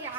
Yeah.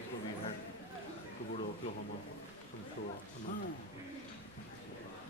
also we had to go to Oklahoma some show.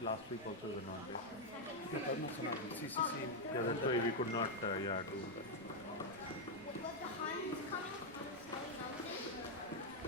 Last week also we were not there. CCC. Yeah, that's why we could not do that.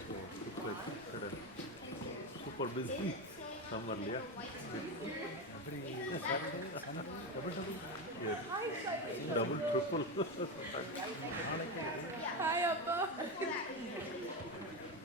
So it's like super busy summer, yeah. Yes. Double, triple. Hi, Appa.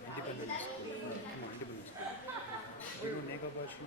Independent school. You know Nega Bhashi?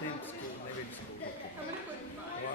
Same school, Nega school.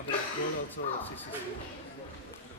The school also CCC.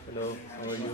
Hello, how are you?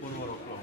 One more o'clock.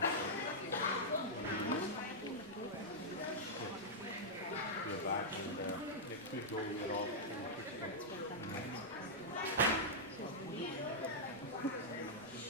We are back and next week we are off.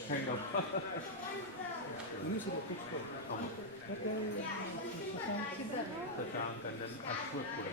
Kind of. Shashank and then Ashwat Pura.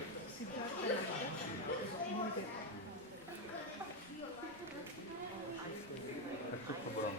Ashwat Pura.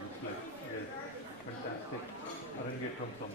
Looks like fantastic Arangetram song.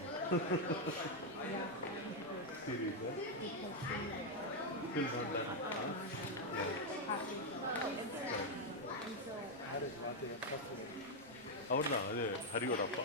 Series, right? Still not done. ಅವ್ರದಾ ಅದೇ ಹರಿವರಪ್ಪ.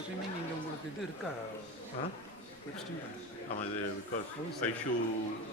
Streaming இங்க உங்களுக்கு இது இருக்கா? Web stream because Saishu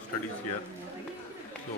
studies here. So,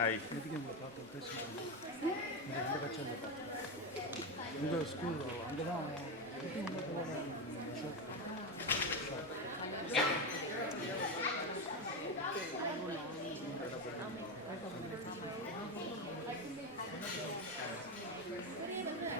hi. இதுக்கு உங்களை பார்த்தோம் பேசுகிறோம். இந்த கட்சியில் பார்த்தோம். உங்கள் ஸ்கூல் அங்கே தான்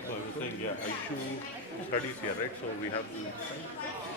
So I was saying, yeah, Aishu studies here, right? So we have to,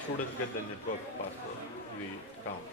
students get the network password, we count,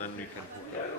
then we can hook up.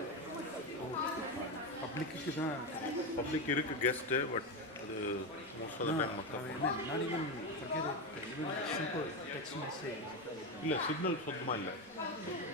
பப்ளிக்கு தான் Public irukku guest, but most of the time makkal. not even forget it, even simple text message. Illa, signal suddhama illa.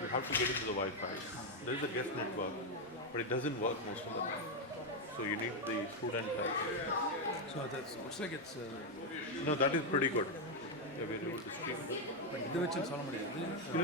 You have to get into the Wi-Fi. There is a guest network, but it doesn't work most of the time. So you need the student. So that's looks like it's No, that is pretty good. Yeah, we are able to stream. இது வச்சு சொல்ல முடியாது.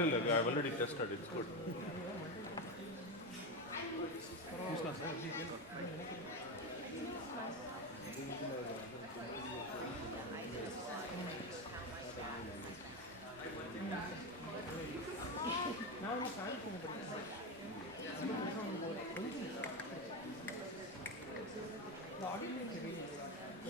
Illa, I've already tested. It's good. பேசலாம் sir எப்படி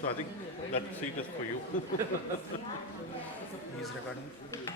So I think that seat is for you. He's recording.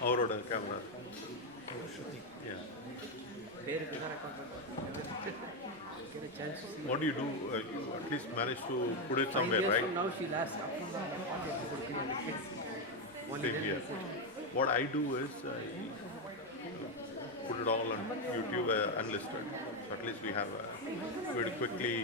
Our camera. Sruthi. Yeah. What do you do? You at least manage to put it somewhere, right? Now she'll ask. Same here. What I do is I put it all on YouTube unlisted. So at least we have a way to quickly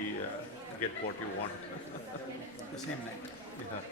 get what you want. The same night. Yeah.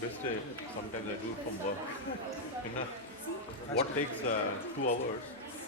Best sometimes I do it from work. You know, what takes 2 hours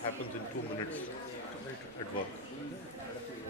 happens in 2 minutes at work.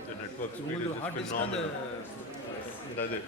The network speed is just phenomenal. That's it.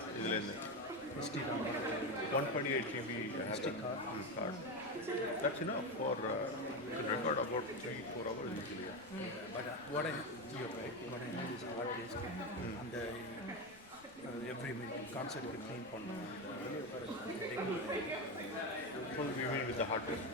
SD 128 GB I have card. That's enough for to record about 3-4 hours usually. But what I you're right. What I know is hard disk and every minute concert can clean So we mean with the hard disk.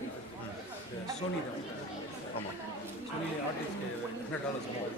Sony Come on. Sony hard disk $100 more.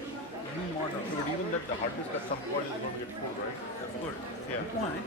New model. But even that the hard disk at some point is going to get full, right? Of course. Yeah. At one point,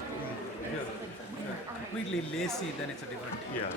you're completely lazy, then it's a different thing. Yeah.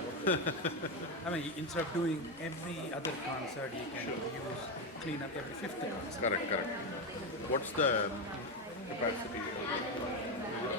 I mean, instead of doing every other concert, you can use clean up every fifth concert. Correct. What's the capacity?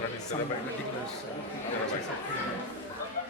Running Some terabyte? ridiculous Terabyte.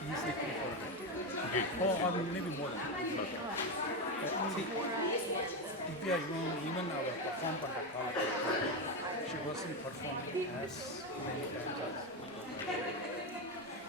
easily 300 Gig. or maybe more than that. See, if you are even our perform panta Kala, she wasn't performing as many times as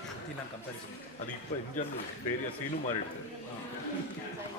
Sruthi na comparison. அது இப்போ இன்ஜன் பெரிய சீனும் மாறிடுது.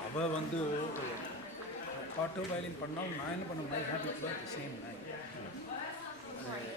அவள் வந்து பாட்டோ violin பண்ணாலும் நான் என்ன பண்ண முடியாது ஹேபிட் சேம் நான்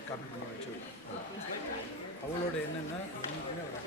காப்பி பண்ணி வச்சு அவளோட என்னென்னா என்னைக்குமே ஒரு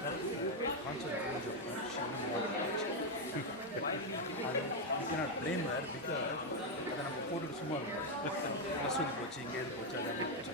கான்செப்ட் கொஞ்சம் அது you cannot blame her because அதை நம்ம போட்டுட்டு சும்மா இருக்கும் மசூதி போச்சு இங்கே எது போச்சு அது அப்படி போச்சு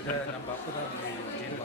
இதை நம்ம அப்போ தான் ஜீன்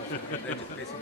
பேசி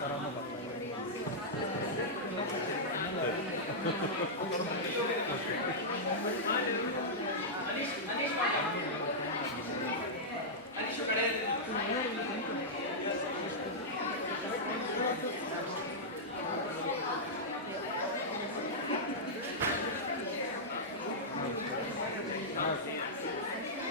தராமல் பார்த்தோம்.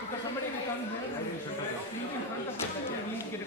Because somebody will come here and leave in front of the lecture, we'll get a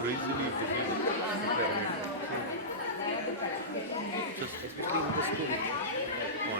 crazily busy just between the school.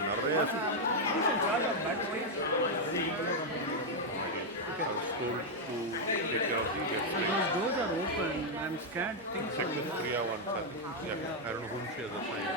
நிறைய I was told to take care of the guests. Doors are open. I'm scared. Things Check with Priya once. Yeah, I don't know whom she has assigned.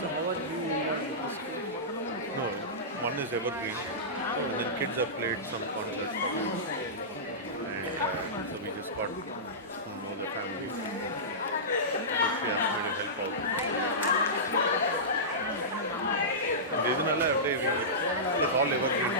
So how are you? No, one is evergreen, and then kids have played some concerts. And so we just got to know the families. She asked me to help out. It's all evergreen.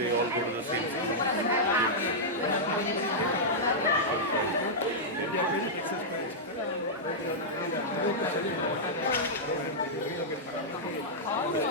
They all go to the same school.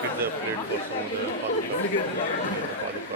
Kids have played for some of the parties.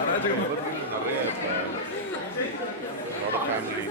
Arangetram evergreen is a lot of families.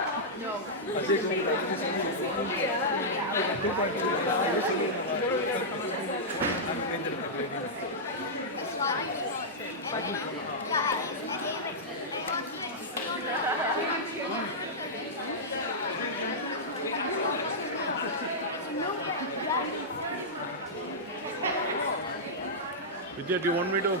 Vidya, do you want me to?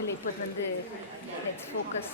இல்லை இப்போ வந்து let's focus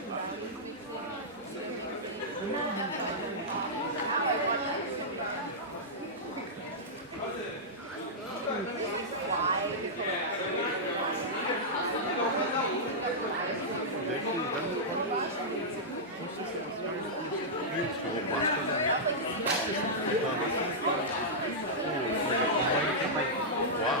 Wow.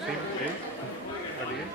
Same thing? Again?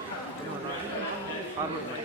Forward mic.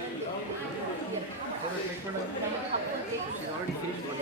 She's already finished one.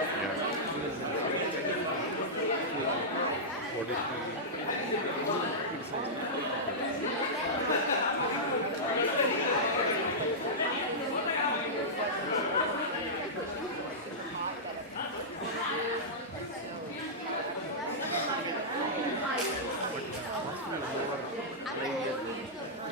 Yeah. What is the...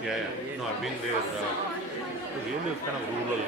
Yeah. No, I've been there. The area is kind of rural.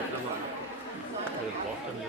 Whereas Boston is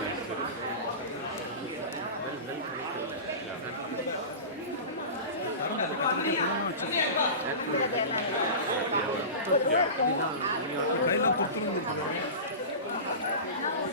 nice. Yeah.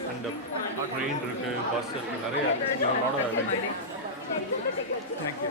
And the train, bus, there are a lot of events. Thank you.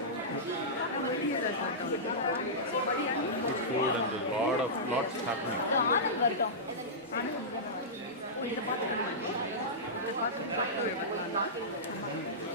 Good food and there's lots happening.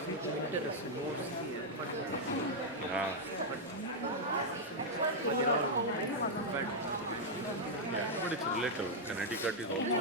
Winter is more severe, but Yeah. they're all bad. Yeah, but it's relative. Connecticut is also.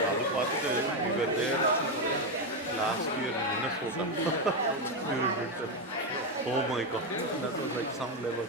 Yeah, we were there last year in Minnesota during winter. Oh my god, that was like some level.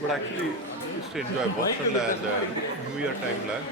But actually, I used to enjoy Boston and New Year time land.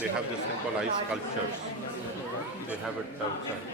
They have this thing called ice sculptures. They have it outside.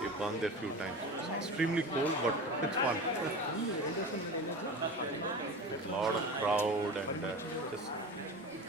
We've gone there a few times. It's extremely cold, but it's fun. There's a lot of crowd and just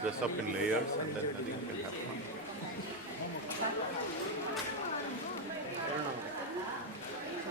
dress up in layers and then I think you can have fun.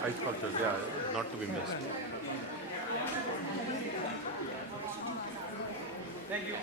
Ice sculptures, yeah, not to be missed. Thank you.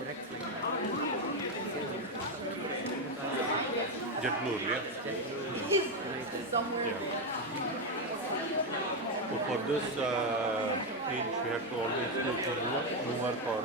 Direct flight. JetBlue, yeah? Yeah. So for this age, we have to always go to Newark or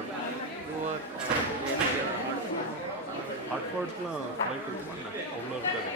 Hartfordலாம் flight இருக்குமாண்ணா அவ்வளோ இருக்காது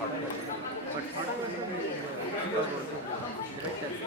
Hartford. But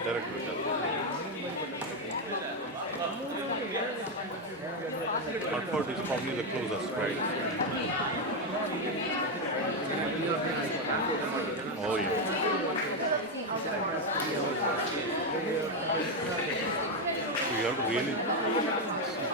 Direct இருக்காது. Hartford is probably the closest, right? Oh yeah. So you have to really,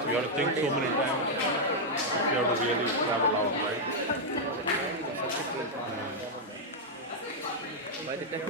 you have to think so many times. You have to really travel out, right? by the time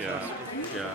Yeah, yeah.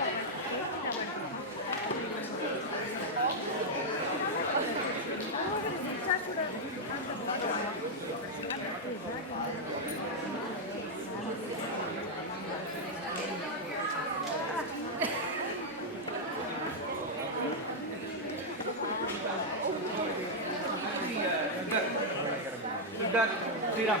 Sriram.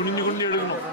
குனிஞ்சு குனிஞ்சு எடுக்கணும்.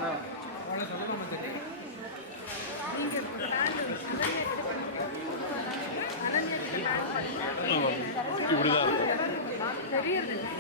இப்படிதான் இருக்கும்.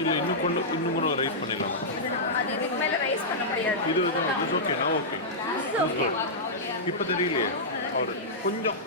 இல்லை இன்னும் கொஞ்சம் rice பண்ணிடலாம். அது இதுக்கு மேல ரைஸ் பண்ண முடியாது. இது ஓகே. நான் ஓகே. இப்போ தெரியலையே அவர் கொஞ்சம்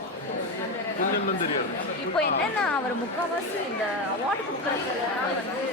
தான் தெரியாது. இப்போ என்னன்னா அவர் முக்கால்வாசி இந்த அவார்டு கொடுக்குறதுலாம் வந்து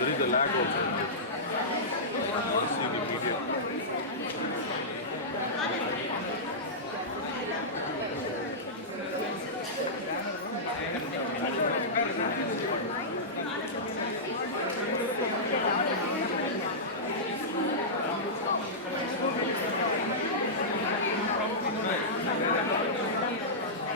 there is a lag also. Seeing immediate.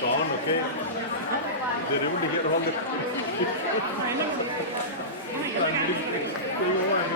Gone, okay. They're able to hear all the. I'm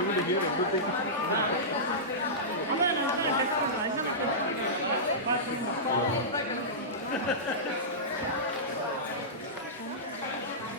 able to hear everything.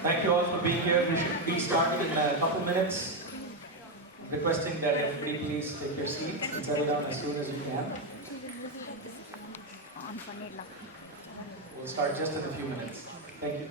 Thank you all for being here. We should be starting in a couple minutes. Requesting that everybody please take your seats and settle down as soon as you can. We'll start just in a few minutes. Thank you.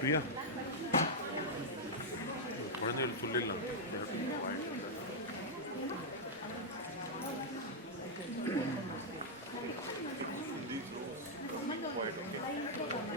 Priya, குழந்தைகள் சொல்லிடலாம்.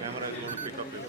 Camera is going to pick up it.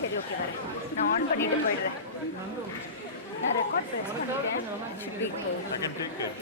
சரி okay வரேன். நான் on பண்ணிட்டு போயிடுறேன். நான் record press பண்ணிட்டேன். should be good. I can take it.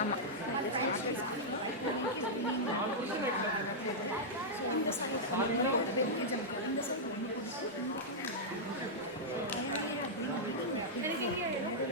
ஆமாம்.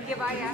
இங்கே வாயா.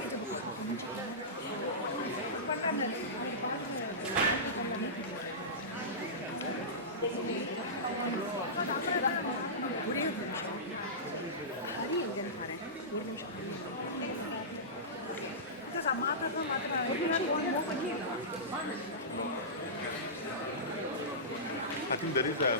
I think there is a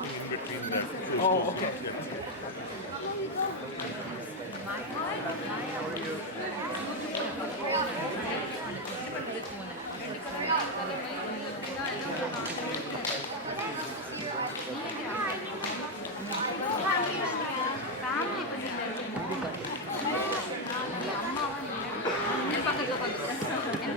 thing in between that. Oh, okay.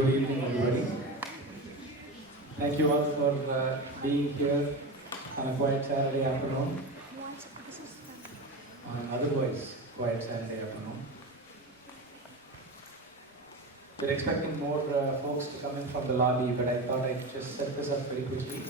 Good evening, everybody. Thank you all for being here on a quiet Saturday afternoon, on an otherwise quiet Saturday afternoon. We're expecting more folks to come in from the lobby, but I thought I'd just set this up very quickly.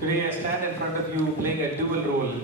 Today I stand in front of you playing a dual role.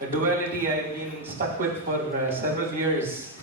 A duality I've been stuck with for several years.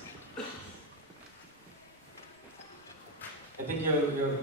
I think your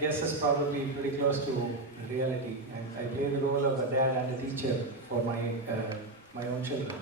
guess is probably pretty close to reality. I play the role of a dad and a teacher for my own children.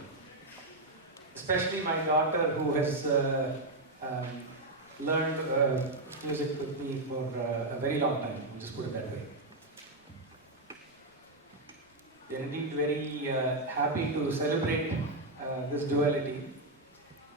Especially my daughter, who has learned music with me for a very long time. I'll just put it that way. We are indeed very happy to celebrate this duality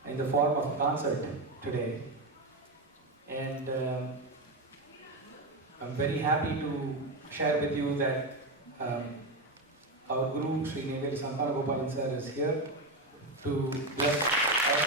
in the form of a concert today. And I'm very happy to share with you that our Guru, Sri Neyveli Santanagopalan sir, is here to bless us.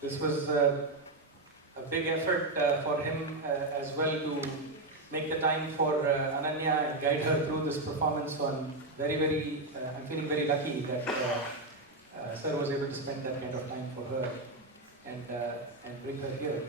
This was a big effort for him as well to make the time for Ananya and guide her through this performance. So I'm feeling very lucky that sir was able to spend that kind of time for her and bring her here.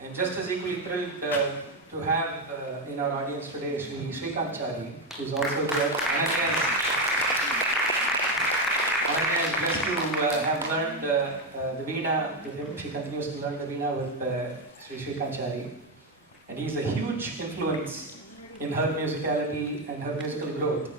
And just as equally thrilled to have in our audience today Sri Srikanchari, who's also here. Ananya is blessed to have learned the Veena with him. She continues to learn the Veena with Sri Srikanchari. And he's a huge influence in her musicality and her musical growth.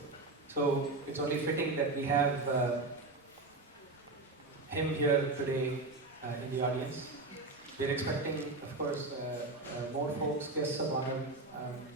So it's only fitting that we have him here today in the audience. We're expecting, of course, more folks, guests of honor,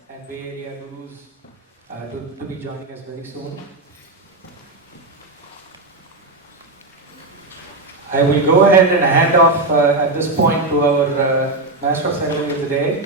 and Bay Area gurus to be joining us very soon. I will go ahead and hand off at this point to our Master of Ceremony of the day,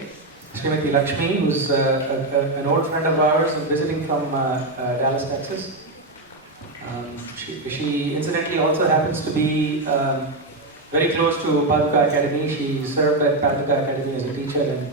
Srimati Lakshmi, who's an old friend of ours and visiting from Dallas, Texas. She incidentally also happens to be very close to Paduka Academy. She served at Paduka Academy as a teacher and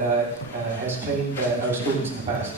has trained our students in the past.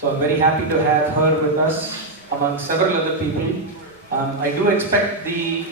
So I'm very happy to have her with us among several other people. I do expect the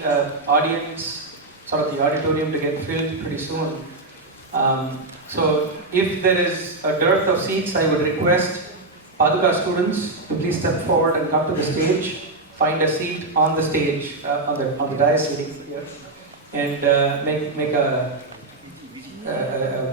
audience, sort of the auditorium, to get filled pretty soon. So if there is a dearth of seats, I would request Paduka students to please step forward and come to the stage, find a seat on the stage, on the dais sitting here, and make a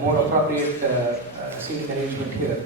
more appropriate seating arrangement here.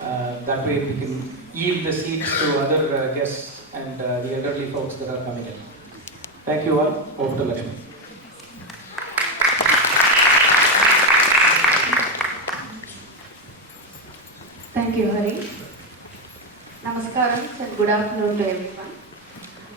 That way we can yield the seats to other guests and the elderly folks that are coming in. Thank you all. Over to Lakshmi. Thank you, Hari. Namaskaram and good afternoon to everyone.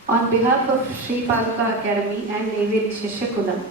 On behalf of Sri Paduka Academy and Neyveli Shishyakulam,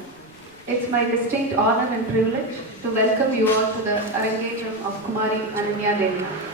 it's my distinct honor and privilege to welcome you all to the Arangetram of Kumari Ananya Devanath.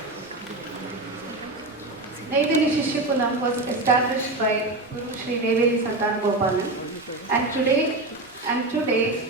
Neyveli Shishyakulam was established by Guru Sri Neyveli Santanagopalan, and today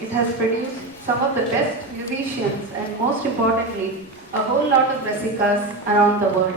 it has produced some of the best musicians and, most importantly, a whole lot of rasikas around the world.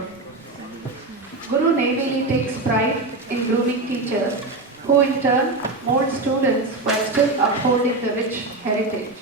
Guru Neyveli takes pride in grooming teachers who in turn mold students while still upholding the rich heritage.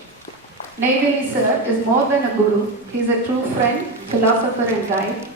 Neyveli sir is more than a guru. He is a true friend, philosopher and guide,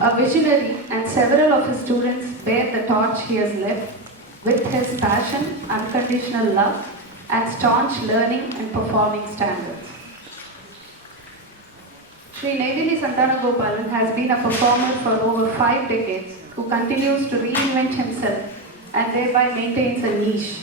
a visionary, and several of his students bear the torch he has left with his passion, unconditional love, and staunch learning and performing standards. Sri Neyveli Santanagopalan has been a performer for over 5 decades who continues to reinvent himself and thereby maintains a niche.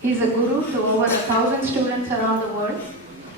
He is a guru to over 1,000 students around the world,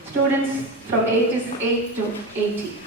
students from ages 8 to 80.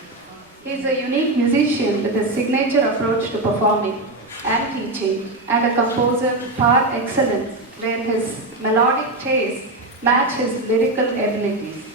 He is a unique musician with a signature approach to performing and teaching, and a composer par excellence, where his melodic taste match his lyrical abilities.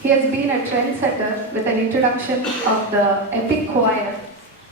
He has been a trendsetter with an introduction of the epic choir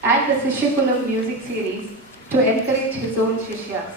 and the Sishyakulam music series to encourage his own Shishyas.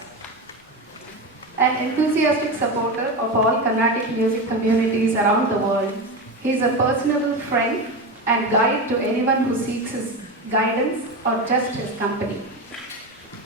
An enthusiastic supporter of all Carnatic music communities around the world, he is a personable friend and guide to anyone who seeks his guidance or just his company.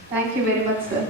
Thank you very much, sir.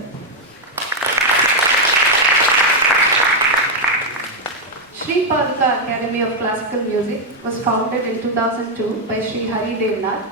Sri Paduka Academy of Classical Music was founded in 2002 by Sri Devanath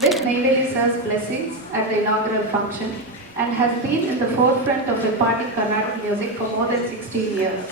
with Neyveli sir's blessings at the inaugural function, and has been in the forefront of imparting Carnatic music for more than 16 years.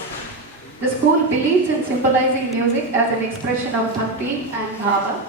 The school believes in symbolizing music as an expression of bhakti and bhava.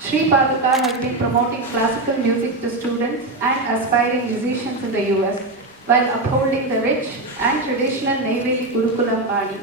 Sri Paduka has been promoting classical music to students and aspiring musicians in the US while upholding the rich and traditional Neyveli Gurukulam Bani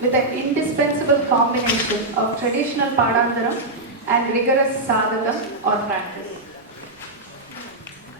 with an indispensable combination of traditional Padandaram and rigorous sadhakam or practice.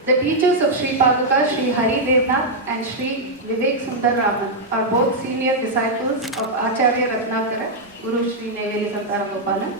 The teachers of Sri Paduka, Sri Devanath and Sri Vivek Sundar Raman, are both senior disciples of Acharya Ratnakara, Guru Sri Neyveli Santana Gopalan.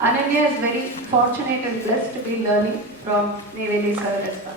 Ananya is very fortunate and blessed to be learning from Neyveli sir as well.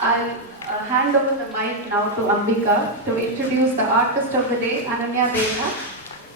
I'll hand over the mic now to Ambika to introduce the artist of the day, Ananya Devanath,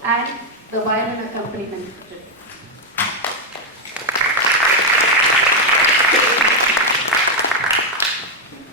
and the violin accompaniment for today.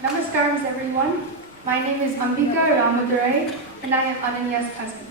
Namaskars everyone. My name is Ambika Ramadurai and I am Ananya's cousin.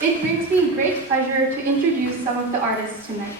It brings me great pleasure to introduce some of the artists tonight.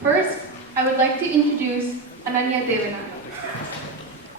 First, I would like to introduce Ananya Devanath.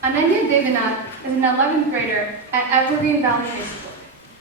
Ananya Devanath is an 11th grader at Evergreen Valley High School.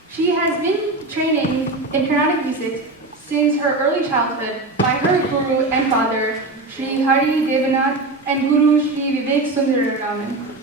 She has been training in Carnatic music since her early childhood by her guru and father, Sri Devanath, and Guru Sri Vivek Sundar Raman.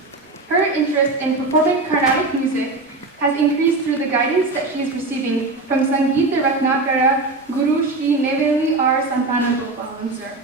Her interest in performing Carnatic music has increased through the guidance that she is receiving from Sangeeta Ratnakara Guru Sri Neyveli R. Santana Gopalan sir.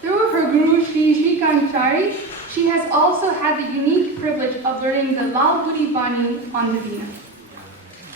Through her guru Sri Srikanchari, she has also had the unique privilege of learning the Lal Gudi Bani on the Veena.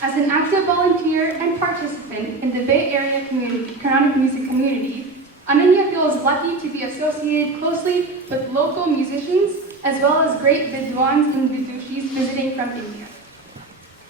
As an active volunteer and participant in the Bay Area community, Carnatic music community, Ananya feels lucky to be associated closely with local musicians as well as great Vidwans and Vidushis visiting from India.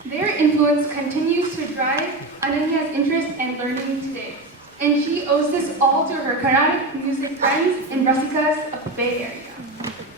Their influence continues to drive Ananya's interest and learning today, and she owes this all to her Carnatic music friends and Rasikas of the Bay Area.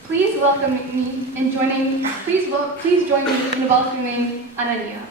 Please welcome me in joining. Please join me in welcoming Ananya.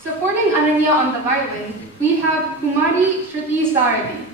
Supporting Ananya on the violin, we have Kumari Sruthi Sarathy.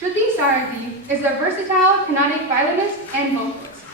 Sruthi Sarathy is a versatile Carnatic violinist and vocalist.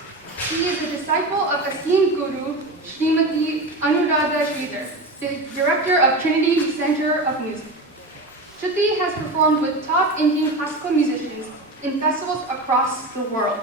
She is a disciple of esteemed guru Srimati Anuradha Sridhar, the director of Trinity Center of Music. Shruti has performed with top Indian classical musicians in festivals across the world.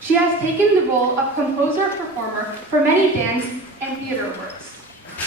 She has taken the role of composer-performer for many dance and theater works.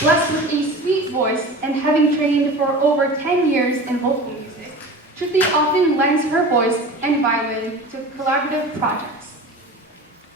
Blessed with a sweet voice and having trained for over 10 years in vocal music, Shruti often lends her voice and violin to collaborative projects.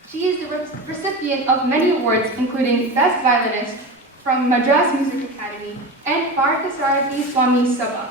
She is the recipient of many awards, including Best Violinist from Madras Music Academy and Parthasarathi Swami Sabha.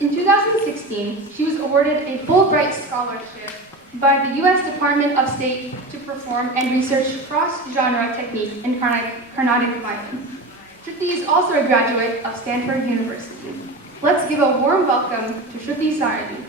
In 2016, she was awarded a Fulbright Scholarship by the U.S. Department of State to perform and research cross-genre technique in Carnatic violin. Shruti is also a graduate of Stanford University. Let's give a warm welcome to Shruthi Sarathy.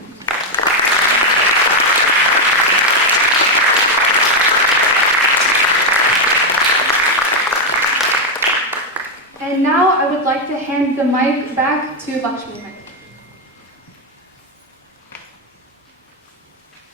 And now I would like to hand the mic back to Lakshmi.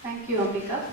Thank you, Ambika.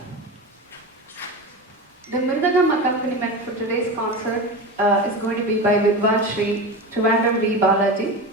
The Mridangam accompaniment for today's concert is going to be by Vidwan Shri Trivandrum V. Balaji.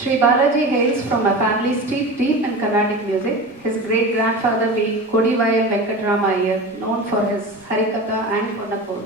Shri Balaji hails from a family steeped deep in Carnatic music, his great-grandfather being Kodivayal Venkatrama Iyer, known for his Harikatha and Ponnapur.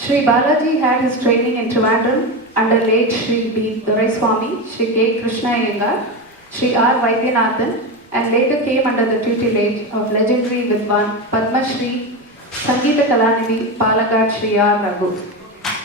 Shri Balaji had his training in Trivandrum under late Shri B. Doraiswamy, Shri K. Krishna Iyengar, Shri R. Vaidyanathan, and later came under the tutelage of legendary Vidwan Padma Shri Sangeeta Kalanidhi Palakkad Shri R. Raghu.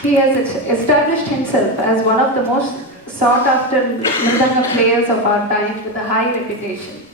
He has established himself as one of the most sought-after Mridangam players of our time with a high reputation.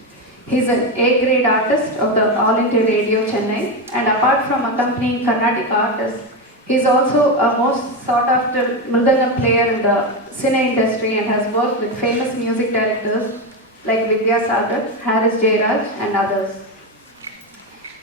He is an A-grade artist of the All India Radio Chennai, and apart from accompanying Carnatic artists, he is also a most sought-after Mridangam player in the cine industry and has worked with famous music directors like Vidyasagar, Harris Jayaraj, and others.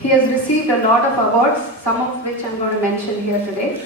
He has received a lot of awards, some of which I am going to mention here today.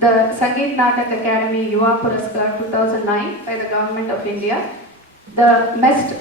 The Sangeet Natak Academy Yuva Puraskar 2009 by the Government of India, the Best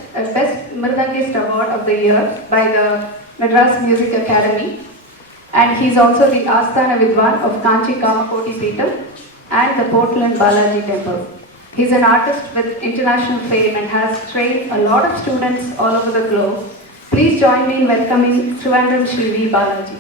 Mridangist Award of the Year by the Madras Music Academy, and he is also the Asthana Vidwan of Kanchi Kamakoti Peetham and the Portland Balaji Temple. He is an artist with international fame and has trained a lot of students all over the globe. Please join me in welcoming Trivandrum Shri V. Balaji.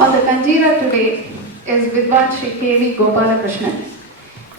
On the Kanjira today is Vidwan Shri K.V. Gopalakrishnan.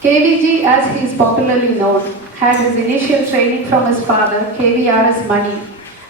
K.V.G., as he is popularly known, had his initial training from his father, K.V.R.S. Mani,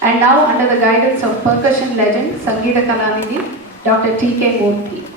and now under the guidance of percussion legend Sangeeta Kalanidhi, Dr. T.K. Murthy.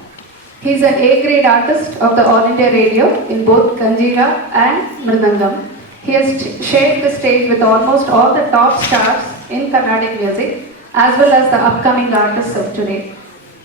He is an A-grade artist of the All India Radio in both Kanjira and Mridangam. He has shared the stage with almost all the top stars in Carnatic music, as well as the upcoming artists of today.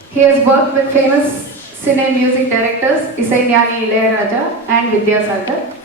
He has worked with famous cine music directors Isaignani Ilayaraja and Vidyasagar.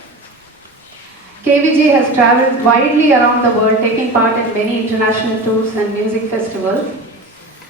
KVG has travelled widely around the world, taking part in many international tours and music festivals,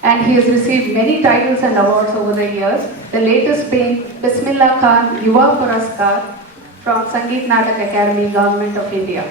and he has received many titles and awards over the years, the latest being Bismillah Khan Yuva Puraskar from Sangeet Natak Academy, Government of India.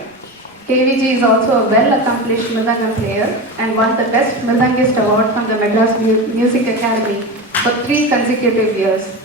KVG is also a well-accomplished Mridangam player and won the Best Mridangist Award from the Madras Music Academy for 3 consecutive years.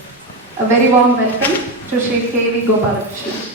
A very warm welcome to Shri K.V. Gopalakrishnan.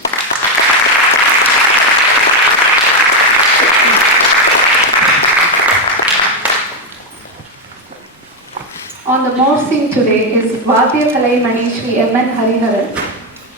On the Morsing today is Vadya Kalaimani Shri M.N. Hariharan.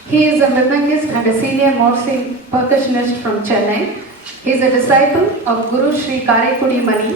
He is a Mridangist and a senior Morsing percussionist from Chennai. He is a disciple of Guru Shri Karaikudi Mani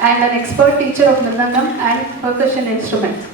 and an expert teacher of Mridangam and percussion instruments.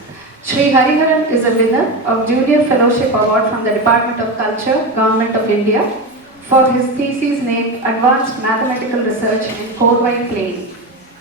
Shri Hariharan is a winner of Junior Fellowship Award from the Department of Culture, Government of India for his thesis named Advanced Mathematical Research in Korvai Playing.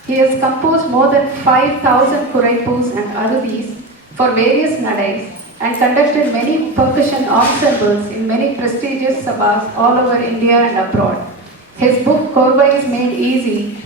He has composed more than 5,000 Kuraipus and Arudis for various nadais and conducted many percussion ensembles in many prestigious sabhas all over India and abroad. His book Korvai is Made Easy,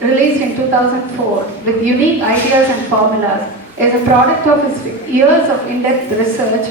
released in 2004 with unique ideas and formulas, is a product of his years of in-depth research,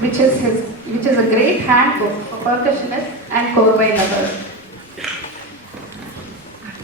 which is a great handbook for percussionists and Korvai lovers.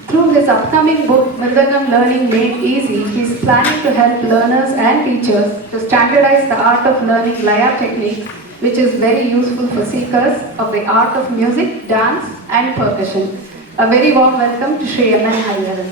Through his upcoming book, Mridangam Learning Made Easy, he is planning to help learners and teachers to standardize the art of learning Laya technique, which is very useful for seekers of the art of music, dance and percussion. A very warm welcome to Shri M.N. Hariharan.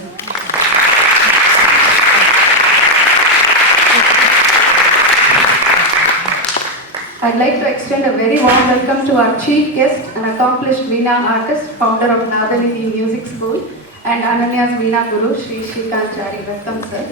I'd like to extend a very warm welcome to our chief guest, an accomplished Veena artist, founder of Nadanidhi Music School, and Ananya's Veena Guru, Shri Shrikant Chari. Welcome, sir.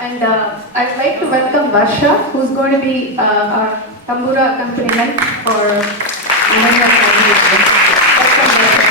And I'd like to welcome Varsha, who's going to be our tambura accompaniment for Ananya's graduation. Welcome, Varsha.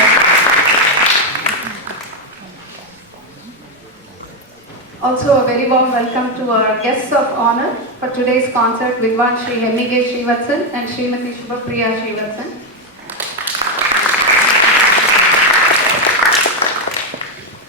Also, a very warm welcome to our guests of honor for today's concert, Vidwan Shri Hemmige Srivatsan and Srimati Shubhapriya Srivatsan.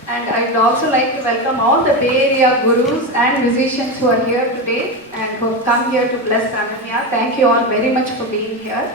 And I would also like to welcome all the Bay Area gurus and musicians who are here today and who have come here to bless Ananya. Thank you all very much for being here.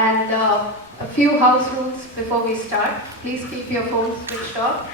And a few house rules before we start. Please keep your phones switched off.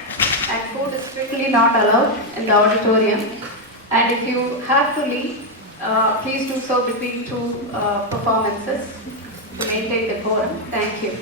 And food is strictly not allowed in the auditorium. And if you have to leave, please do so between two performances to maintain decorum. Thank you.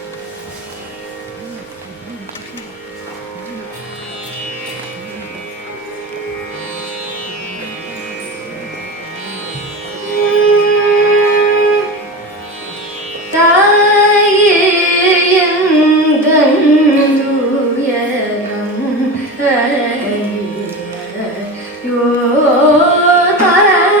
கருணம்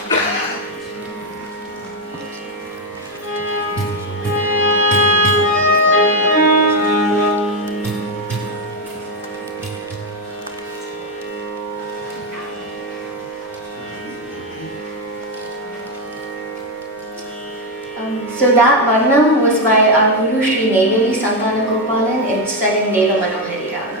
So that Varnam was by our Guru Sri Neveli Santana Gopalan. It's set in Deva Mano Hariharan.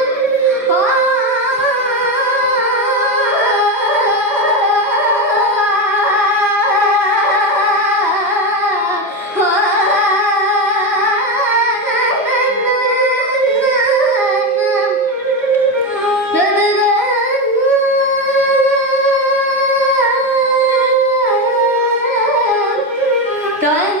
Ah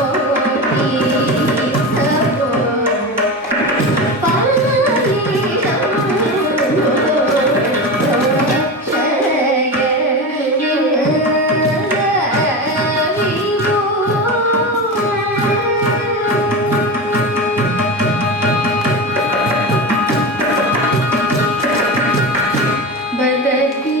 Sarathy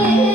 Oh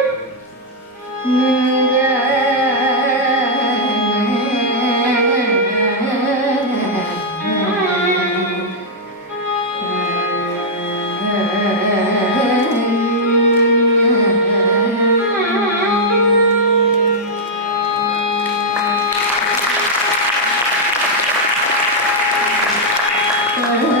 Thank you.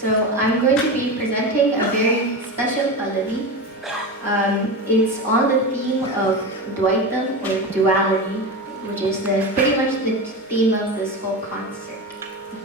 So I'm going to be presenting a very special Pallavi. It's on the theme of Dvaitam or duality, which is pretty much the theme of this whole concert.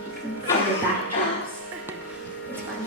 You can see the backdrops. It's fun.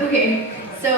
Okay, so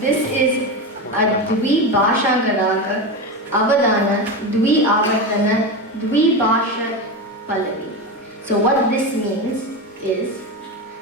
this is a Dvi-bhashangaraga, Avadana, Dvi-avartana, Dvi-bhasha Pallavi. So what this means is,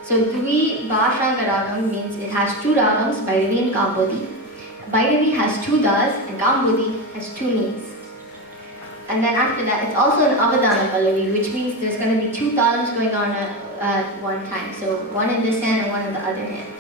so Dvi-bhashangaragam means it has two ragams, Bhairavi and Kambodhi. Bhairavi has two das and Kambodhi has two knees. And then after that, it's also an Avadana Pallavi, which means there's going to be two talams going on at one time. So one in this hand and one in the other hand.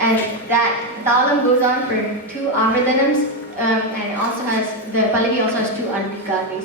And that talam goes on for two Avardhanams, and it also has, the Pallavi also has two Antikaris.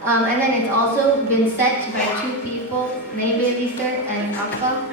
And then it's also been set by two people, Naybeli sir and Akka.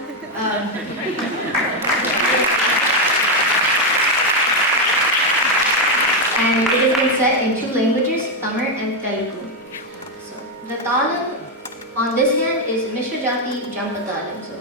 And it has been set in two languages, Tamil and Telugu. So the talam on this hand is Mishra Jati Jampa talam. So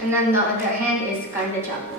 and then the other hand is Kanda Japa.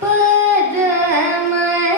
Padamalar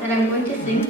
that I'm going to sing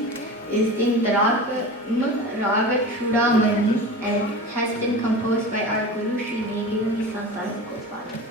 is in the Raga Chudamani and has been composed by our Guru Sri Venkateswara Santan Gopalakrishnan.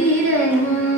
Tirana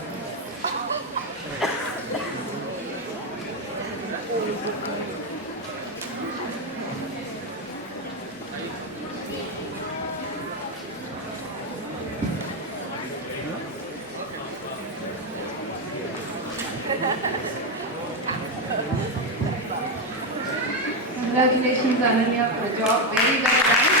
Congratulations, Ananya, for a job very well done.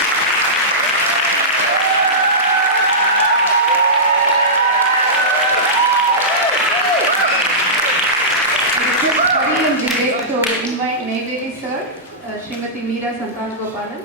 Santan Gopalan,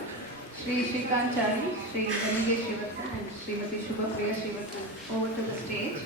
Shri Shrikant Chari, Shri Hemigesh Srivatsan and Srimati Shubha Priya Srivatsan over to the stage.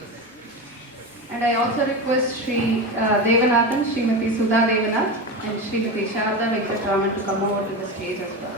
And I also request Shri Devanathan, Srimati Sudha Devanath and Srimati Sharada Venkatraman to come over to the stage as well.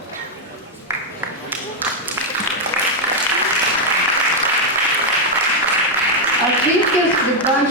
Our chief guest Vidwan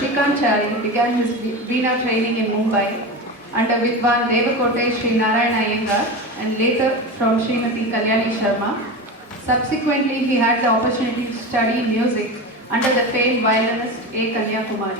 Shrikant Chari began his Veena training in Mumbai under Vidwan Devakote Sri Narayana Iyengar and later from Srimati Kalyani Sharma. Subsequently, he had the opportunity to study music under the famed violinist A. Kanyakumari.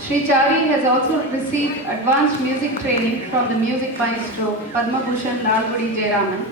Sri Chari has also received advanced music training from the music maestro Padma Bhushan Lalgudi Jayaraman.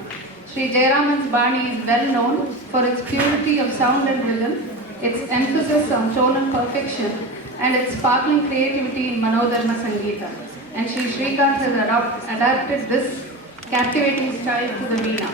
Sri Jayaraman's Bani is well known for its purity of sound and rhythm, its emphasis on tonal perfection, and its sparkling creativity in Manodharma Sangeeta. And Sri Shrikant has adapted this captivating style to the Veena.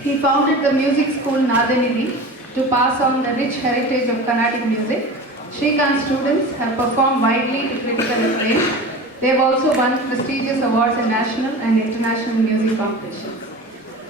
He founded the music school Nadanidhi to pass on the rich heritage of Carnatic music. Shrikant's students have performed widely to critical acclaim. They have also won prestigious awards in national and international music competitions.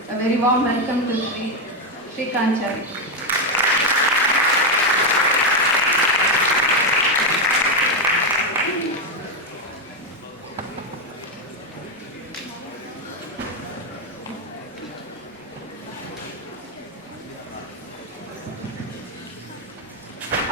A very warm welcome to Sri Shrikant Chari.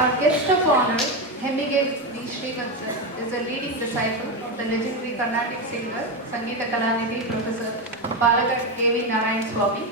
Our guest of honor, Hemigesh V. Srivatsan, is a leading disciple of the legendary Carnatic singer, Sangeeta Kalanidhi, Professor Balaji K.V. Narayan Swami.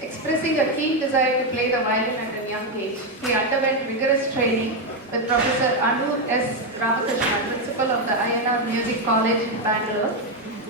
Expressing a keen desire to play the violin at a young age, he underwent rigorous training with Professor Anur S. Ramakrishnan, principal of the INR Music College in Bangalore.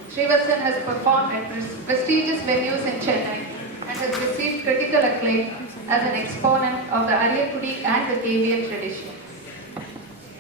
Srivatsan has performed at prestigious venues in Chennai and has received critical acclaim as an exponent of the Aryakudi and the KVN tradition.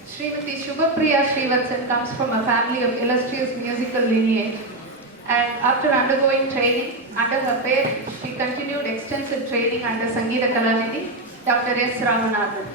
Srimati Shubha Priya Srivatsan comes from a family of illustrious musical lineage, and after undergoing training under her parents, she continued extensive training under Sangeeta Kalanidhi, Dr. S. Ramanathan.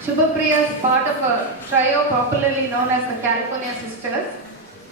Shubha Priya is part of a trio popularly known as the California Sisters,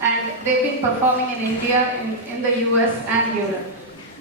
and they've been performing in India, in the US and Europe.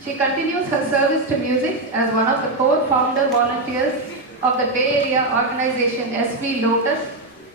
She continues her service to music as one of the core founder volunteers of the Bay Area organization SV Lotus,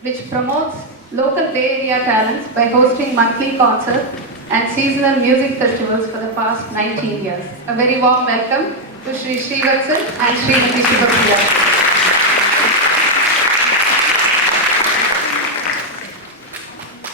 which promotes local Bay Area talents by hosting monthly concerts and seasonal music festivals for the past 19 years. A very warm welcome to Sri Srivatsan and Srimati Shubhapriya.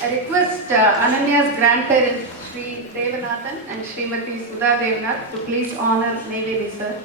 I request Ananya's grandparents, Sri Devanathan and Srimati Sudha Devanath, to please honor Neyveli sir.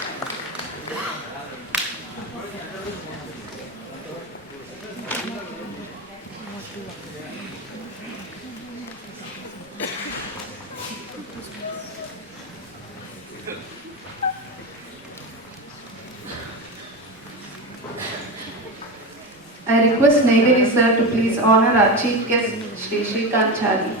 I request Neyveli sir to please honor our chief guest, Shri Shrikant Chari.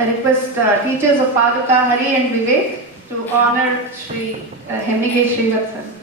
I request teachers of Paduka, Hari and Vivek to honor Sri Hemigesh Srivatsan.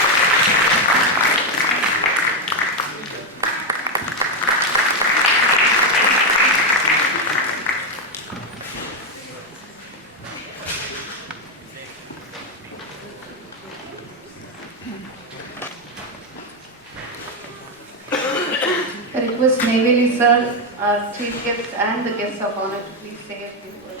request Neyveli sir, our chief guest and the guests of honor to please say a few words.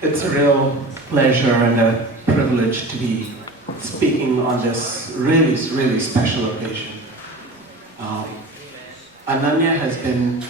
It's a real pleasure and a privilege to be speaking on this really, really special occasion. Ananya has been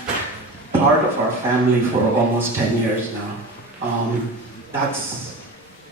part of our family for almost 10 years now.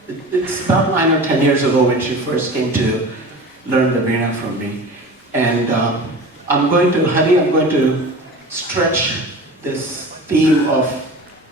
It's about 9 or 10 years ago when she first came to learn the veena from me. And I'm going to stretch this theme of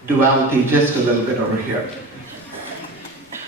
duality just a little bit over here.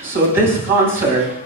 So this concert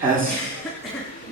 has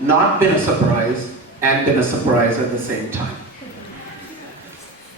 not been a surprise and been a surprise at the same time.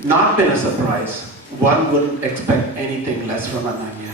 Not been a surprise. One wouldn't expect anything less from Ananya.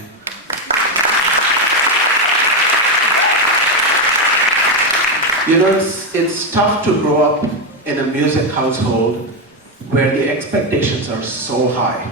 You know, it's tough to grow up in a music household where the expectations are so high.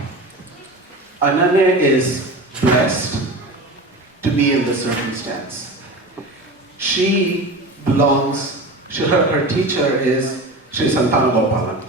Ananya is blessed to be in this circumstance. She belongs, her teacher is Sri Santana Gopalan,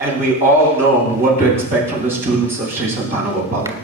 and we all know what to expect from the students of Sri Santana Gopalan.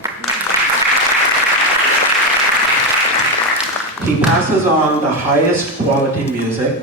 He passes on the highest quality music,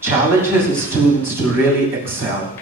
challenges his students to really excel.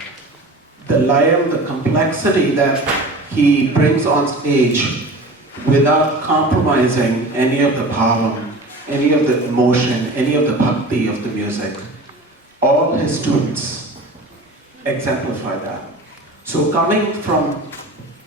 The layam, the complexity that he brings on stage without compromising any of the bhavam, any of the emotion, any of the bhakti of the music. All his students exemplify that. So coming from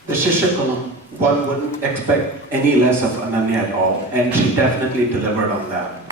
the Shishyakulam, one wouldn't expect any less of Ananya at all, and she definitely delivered on that.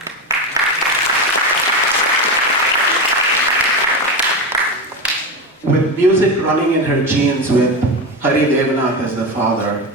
With music running in her genes, with Ananya Devanath as the father,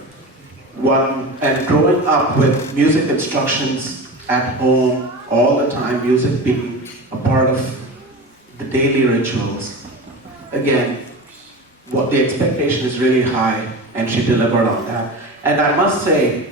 and growing up with music instructions at home all the time, music being a part of the daily rituals. Again, what the expectation is really high, and she delivered on that. And I must say,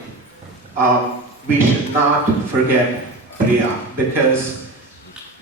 we should not forget Priya, because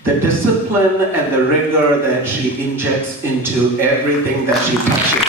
the discipline and the rigor that she injects into everything that she touches.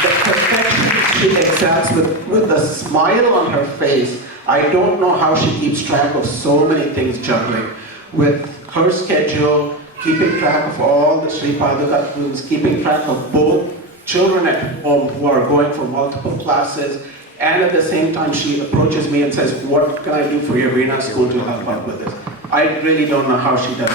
The perfection she exacts with the smile on her face. I don't know how she keeps track of so many things juggling. With her schedule, keeping track of all the Sri Padaka students, keeping track of both children at home who are going for multiple classes, and at the same time she approaches me and says, what can I do for your Veena school to help out with this? I really don't know how she does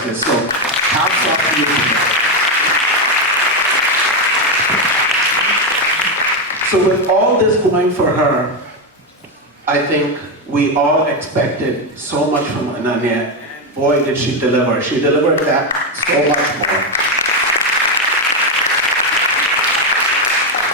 this, so hats off to you. So with all this going for her, I think we all expected so much from Ananya. Boy, did she deliver. She delivered that so much more.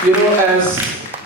You know,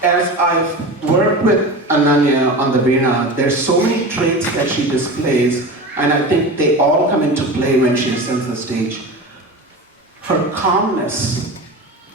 as I've worked with Ananya on the Veena, there's so many traits that she displays, and I think they all come into play when she ascends the stage. Her calmness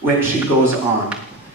when she goes on.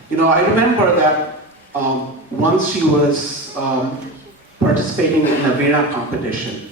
You know, I remember that once she was participating in a Veena competition.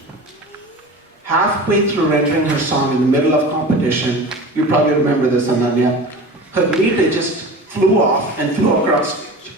Halfway through rendering her song in the middle of competition, you probably remember this, Ananya, her meter just flew off and flew across stage.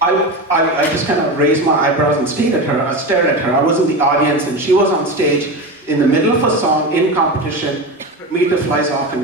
I just kind of raised my eyebrows and stared at her. I was in the audience and she was on stage in the middle of a song in competition. Her meter flies off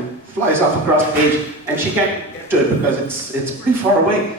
across stage, and she can't get to it because it's pretty far away.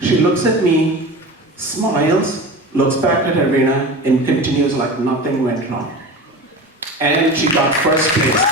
She looks at me, smiles, looks back at her Veena, and continues like nothing went wrong. And she got first place.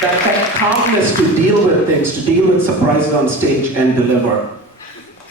That calmness to deal with things, to deal with surprises on stage and deliver.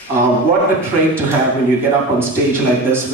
What a trait to have when you get up on stage like this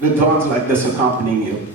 with ones like this accompanying you.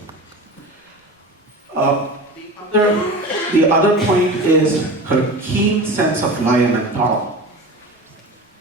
The The other point is her keen sense of lion and power.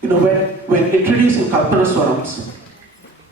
You know, when introducing Kalpanaswarams,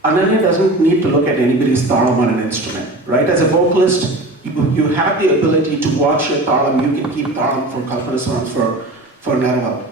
Ananya doesn't need to look at anybody's talam on an instrument, right? As a vocalist, you have the ability to watch your talam. You can keep talam for Kalpanaswarams for Naraval.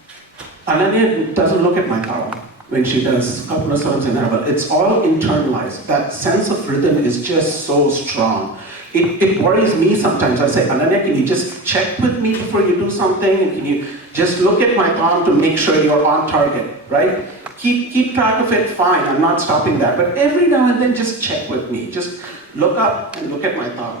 Ananya doesn't look at my talam when she does Kalpanaswarams and Naraval. It's all internalized. That sense of rhythm is just so strong. It worries me sometimes. I say, Ananya, can you just check with me before you do something? And can you just look at my talam to make sure you're on target, right? Keep track of it, fine, I'm not stopping that. But every now and then just check with me. Just look up and look at my talam.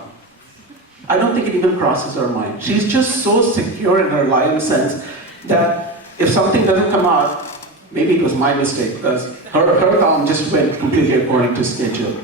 I don't think it even crosses her mind. She's just so secure in her lion sense that if something doesn't come out, maybe it was my mistake because her talam just went completely according to schedule.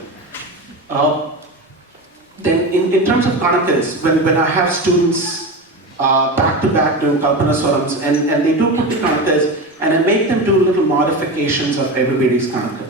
Then in terms of kanakas, when I have students back-to-back doing Kalpanaswarams and they do put the kanakas and I make them do little modifications of everybody's kanaka.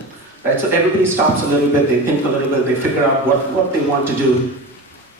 Right? So everybody stops a little bit, they think a little bit, they figure out what they want to do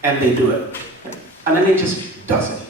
and they do it. Right? And then they just does it.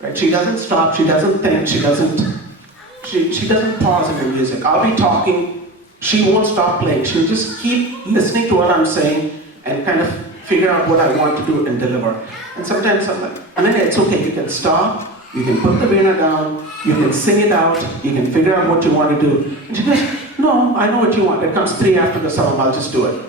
Right? She doesn't stop, she doesn't think, she doesn't pause in her music. I'll be talking, she won't stop playing. She'll just keep listening to what I'm saying and kind of figure out what I want to do and deliver. And sometimes I'm like, and then it's okay, you can stop, you can put the veena down, you can sing it out, you can figure out what you want to do. And she goes, no, I know what you want. It comes 3 after the song, I'll just do it.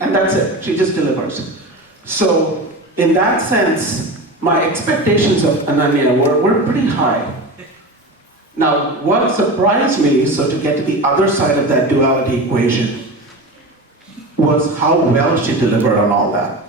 And that's it, she just delivers. So, in that sense, my expectations of Ananya were pretty high. Now, what surprised me, so to get to the other side of that duality equation, was how well she delivered on all that,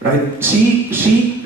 right? She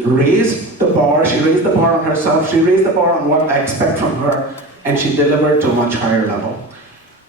raised the bar on herself, she raised the bar on what I expect from her, and she delivered to a much higher level.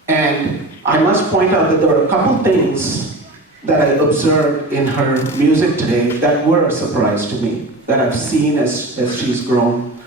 And I must point out that there were a couple things that I observed in her music today that were a surprise to me, that I've seen as she's grown.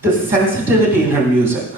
The sensitivity in her music,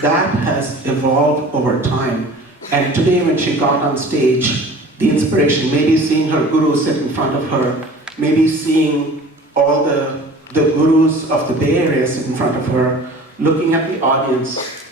that has evolved over time. And today when she got on stage, the inspiration, maybe seeing her guru sit in front of her, maybe seeing all the gurus of the Bay Area sit in front of her, looking at the audience,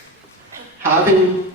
having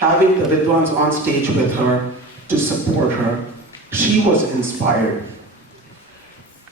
the Vidwans on stage with her to support her, she was inspired.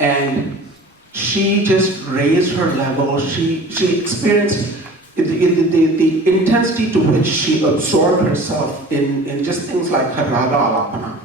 And she just raised her level. She experienced the intensity to which she absorbed herself in just things like her raga alapana,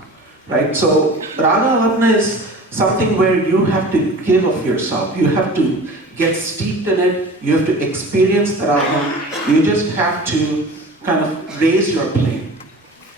right? So raga alapana is something where you have to give of yourself. You have to get steeped in it. You have to experience the raga. You just have to kind of raise your plane,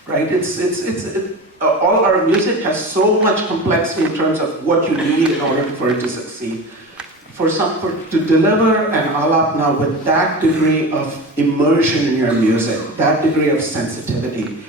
right? All our music has so much complexity in terms of what you need in order for it to succeed. To deliver an alapna with that degree of immersion in your music, that degree of sensitivity,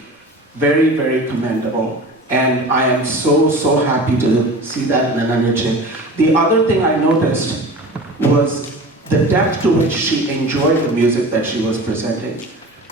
very, very commendable. And I am so, so happy to see that in Ananya. The other thing I noticed was the depth to which she enjoyed the music that she was presenting.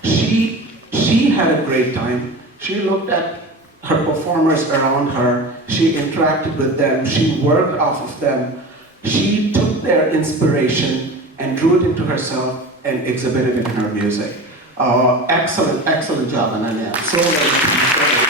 She had a great time. She looked at her performers around her. She interacted with them. She worked off of them. She took their inspiration and drew it into herself and exhibited it in her music. Excellent, excellent job, Ananya. So very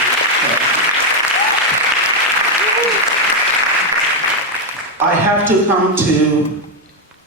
I have to come to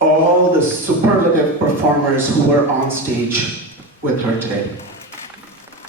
all the superlative performers who were on stage with her today.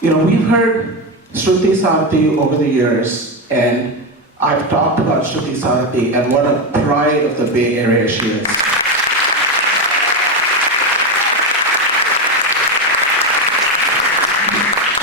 You know, we've heard Sruthi Sarathy over the years, and I've talked about Sruthi Sarathy and what a pride of the Bay Area she is.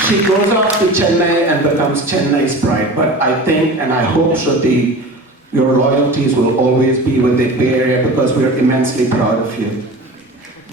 She goes off to Chennai and becomes Chennai's pride, but I think and I hope, Sruthi, your loyalties will always be with the Bay Area because we are immensely proud of you.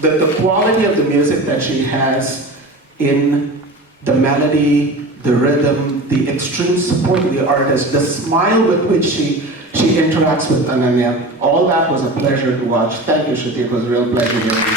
The quality of the music that she has in the melody, the rhythm, the extreme support of the artist, the smile with which she interacts with Ananya, all that was a pleasure to watch. Thank you, Shruti. It was a real pleasure hearing you.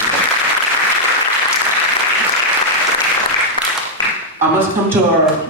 I must come to our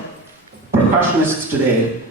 percussionists today.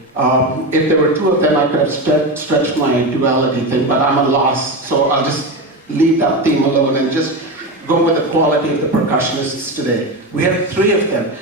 If there were two of them, I could have stretched my duality thing, but I'm a loss, so I'll just leave that theme alone and just go with the quality of the percussionists today. We have three of them.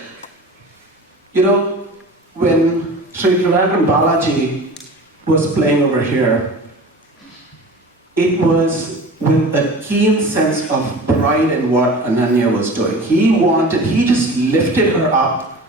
You know, when Sri Trivandrum Balaji was playing over here, it was with a keen sense of pride in what Ananya was doing. He just lifted her up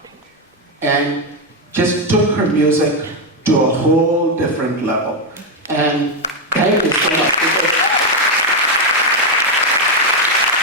and just took her music to a whole different level. And thank you so much.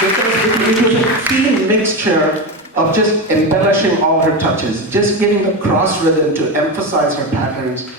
Because it was a keen mixture of just embellishing all her touches, just getting the cross rhythm to emphasize her patterns.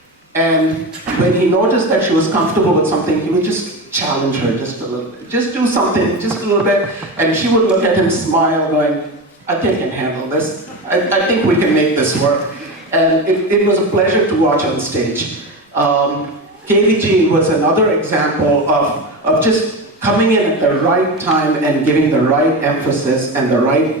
And when he noticed that she was comfortable with something, he would just challenge her just a little bit. Just do something, just a little bit. And she would look at him, smile, going, I think I can handle this. I think we can make this work. And it was a pleasure to watch on stage. KVG was another example of just coming in at the right time and giving the right emphasis and the right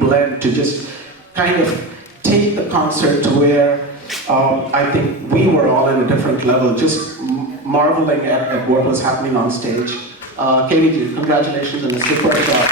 blend to just kind of take the concert to where I think we were all in a different level, just marveling at what was happening on stage. KVG, congratulations on a super job.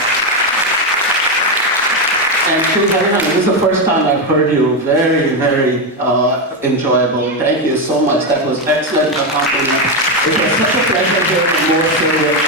And Hariharan, this is the first time I've heard you. Very, very enjoyable. Thank you so much. That was excellent accompaniment. It was such a pleasure here at Morsing with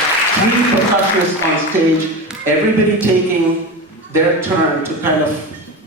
three percussionists on stage, everybody taking their turn to kind of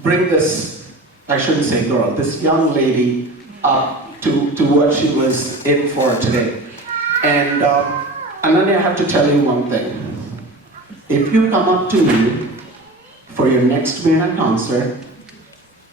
bring this, I shouldn't say girl, this young lady up to what she was in for today. And Ananya, I have to tell you one thing. If you come up to me for your next Veena concert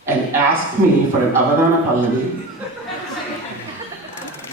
and ask me for an Avadana Pallavi,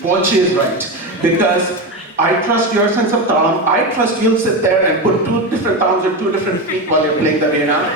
well, she is right. Because I trust your sense of talam. I trust you'll sit there and put two different thalams on two different feet while you're playing the Veena.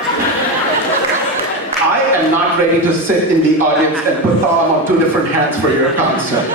I am not ready to sit in the audience and put talam on two different hands for your concert.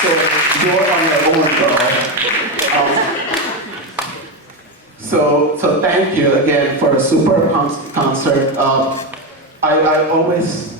So you're on your own, girl. So thank you again for a super concert. I always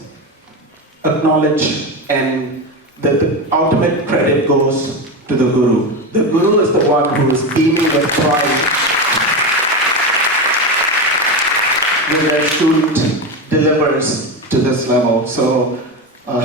acknowledge, and the ultimate credit goes to the Guru. The Guru is the one who is beaming with pride when their student delivers to this level. So,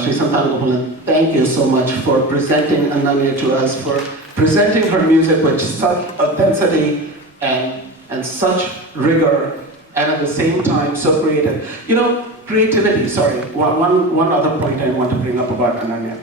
Sri Santana Gopalan, thank you so much for presenting Ananya to us, for presenting her music with such authenticity and such rigor, and at the same time so creative. You know, creativity, sorry, one other point I want to bring up about Ananya.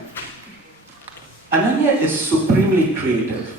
Ananya is supremely creative.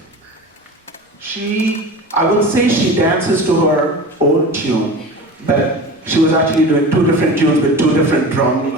I would say she dances to her own tune, but she was actually doing two different tunes with two different drum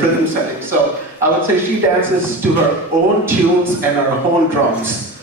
rhythm settings. So I would say she dances to her own tunes and her own drums.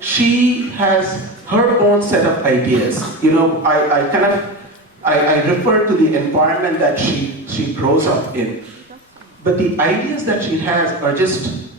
She has her own set of ideas. You know, I refer to the environment that she grows up in. But the ideas that she has are just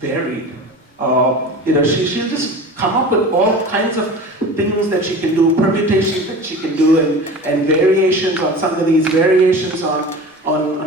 varied. You know, she'll just come up with all kinds of things that she can do, permutations that she can do, and variations on some of these, variations on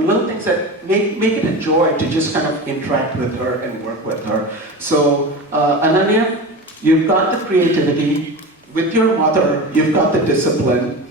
little things that make it a joy to just kind of interact with her and work with her. So, Ananya, you've got the creativity. With your mother, you've got the discipline.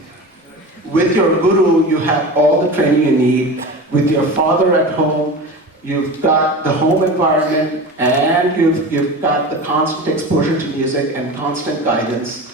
With your Guru, you have all the training you need. With your father at home, you've got the home environment, and you've got the constant exposure to music and constant guidance.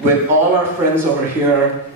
With all our friends over here,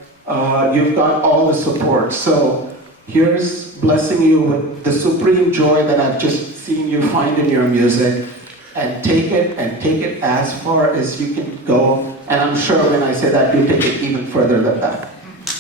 you've got all the support. So here's blessing you with the supreme joy that I've just seen you find in your music, and take it as far as you can go. And I'm sure when I say that, you'll take it even further than that.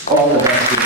All the best to you.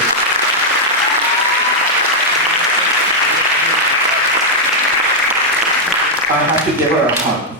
I have to give her a hug.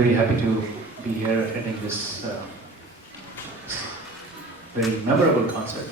very happy to be here attending this very memorable concert.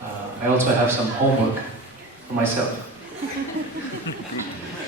I also have some homework for myself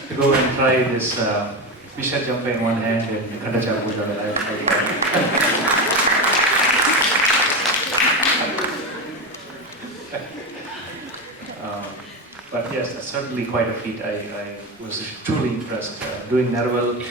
to go and try this Misha jump in one hand and Khanda Chapuja that but yes, that's certainly quite a feat. I was truly impressed. Doing Narwal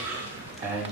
and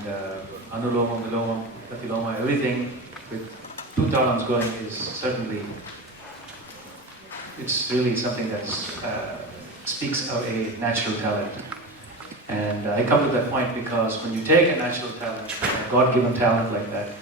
Anuloma, Viloma, Pratiloma, everything with 2 talams going is certainly, it's really something that speaks of a natural talent. And I come to that point because when you take a natural talent, a God-given talent like that,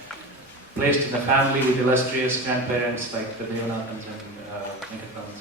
placed in a family with illustrious grandparents like the Devanathans and Venkatrams,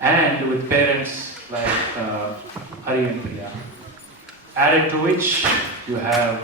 and with parents like Hari and Priya, added to which you have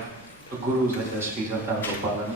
the gurus such as Sri Santana Gopalan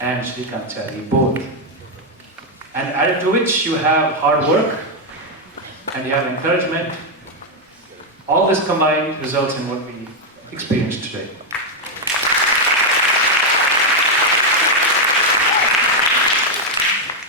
and Sri Kanjira, both. And added to which you have hard work and you have encouragement. All this combined results in what we experienced today.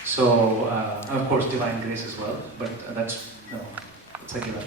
So, and of course, divine grace as well, but that's, it's a given.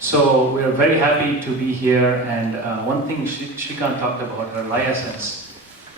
So, we are very happy to be here, and one thing Shrikant talked about, her Laya sense,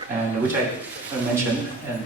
and which I mentioned and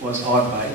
was awed by.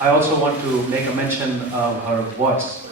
I also want to make a mention of her voice.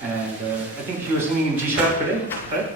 And I think you were singing in G sharp today, right?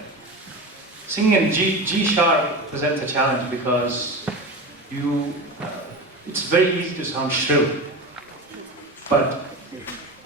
Singing in G sharp presents a challenge because it's very easy to sound shrill. But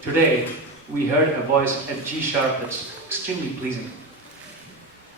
today, we heard a voice at G sharp that's extremely pleasing.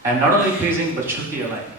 And not only pleasing, but Shruthi aligned.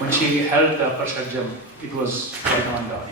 When she held the upper shadjam, it was right on down.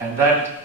And that,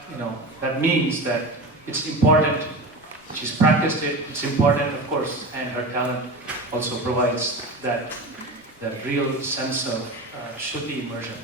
that means that it's important. She's practiced it, it's important, of course, and her talent also provides that real sense of Shruti immersion.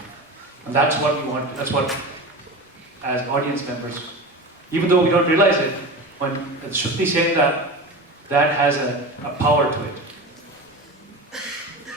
And that's what we want, that's what, as audience members, even though we don't realize it, when Shruti saying that has a power to it.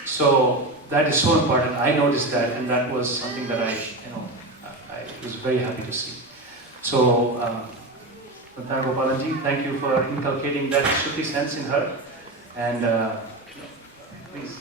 So that is so important. I noticed that, and that was something that I was very happy to see. So, Balaji, thank you for inculcating that Shruti sense in her. And please.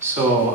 So,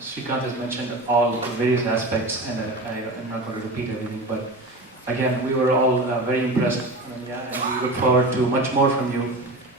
Shrikant has mentioned all the various aspects, and I'm not going to repeat everything, but again, we were all very impressed, Ananya, and we look forward to much more from you.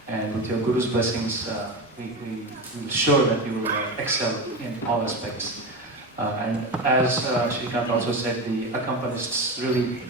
And with your Guru's blessings, we're sure that you will excel in all aspects. And as Shrikant also said, the accompanists really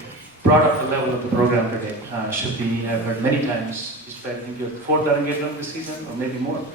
brought up the level of the program today. Shruti, I've heard many times, she's played your 4th Arangetram this season, or maybe more.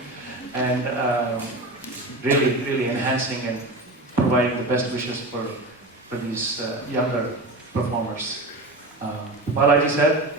And really, really enhancing and providing the best wishes for these younger performers. Balaji said,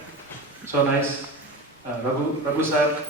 so nice. Raghu sir,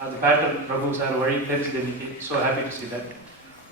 the pattern, Raghu sir, very clearly, so happy to see that.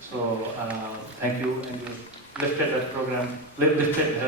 So thank you, and you lifted that program, lifted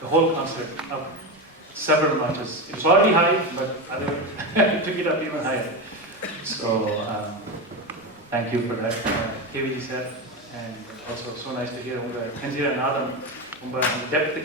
the whole concert up several notches. It was already high, but I took it up even higher. So thank you for that, KVG sir, and also so nice to hear Kanjira and Adam, depth the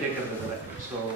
so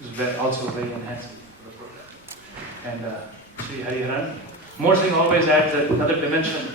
it was also very enhancing for the program. And Sri Hariharan, Morsing always adds another dimension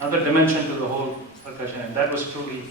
to the whole percussion, and that was truly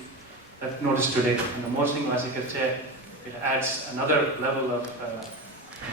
that noticed today. And the Morsing Vasikirche, it adds another level of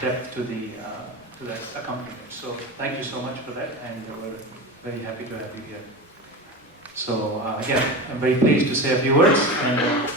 depth to that accompaniment. So thank you so much for that, and we're very happy to have you here. So again, I'm very pleased to say a few words. And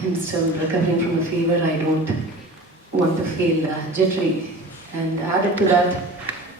I'm still recovering from a fever. I don't want to feel jittery. And added to that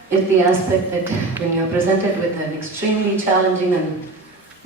is the aspect that when you're presented with an extremely challenging and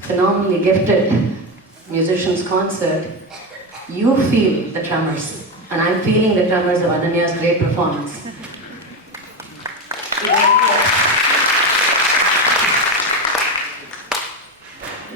phenomenally gifted musicians concert, you feel the tremors. And I'm feeling the tremors of Ananya's great performance.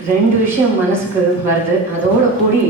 ரெண்டு விஷயம் மனசுக்கு வருது. அதோட கூடி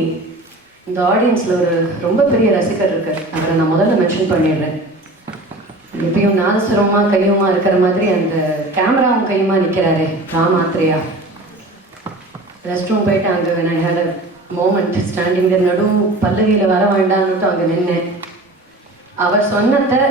இந்த ஆடியன்ஸில் ஒரு ரொம்ப பெரிய ரசிகர் இருக்கார். அவரை நான் முதல்ல மென்ஷன் பண்ணிடுறேன். எப்பயும் நாதஸ்வரமா கையுமா இருக்கிற மாதிரி அந்த கேமராவும் கையுமா நிற்கிறாரு ராமாத்ரியா. ரெஸ்ட் ரூம் போயிட்டு அங்கே நான் ஹேட் அ மோமெண்ட் ஸ்டாண்டிங் நடு பல்லவியில் வர வேண்டான்னுட்டு அங்கே நின்னேன். அவர் சொன்னதை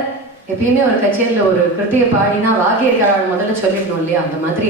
எப்பயுமே ஒரு கச்சேரியில் ஒரு கிருத்தியை பாடினா வாக்கியக்காரர் முதல்ல சொல்லிடணும் இல்லையா, அந்த மாதிரி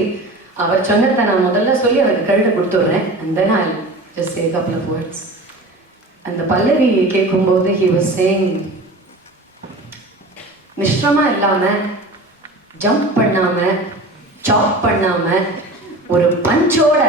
அவர் சொன்னதை நான் முதல்ல சொல்லி அவருக்கு கழுத்தை கொடுத்துட்றேன். And then I just say couple of words. அந்த பல்லவி கேட்கும்போது he was saying, மிஷ்ரமாக இல்லாமல் ஜம்ப் பண்ணாமல் சாப் பண்ணாமல் ஒரு பஞ்சோட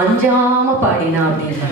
அஞ்சாம பாடினா அப்படின்னு.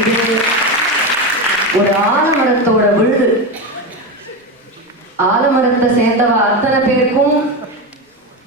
இது ஒரு ஆலமரத்தோட விழுது. ஆலமரத்தை சேர்ந்தவ அத்தனை பேருக்கும்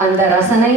அந்த ரசனை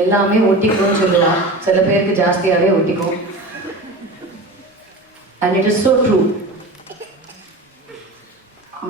எல்லாமே ஒட்டிக்கும்னு சொல்லலாம். சில பேருக்கு ஜாஸ்தியாகவே ஒட்டிக்கும். And it is so true.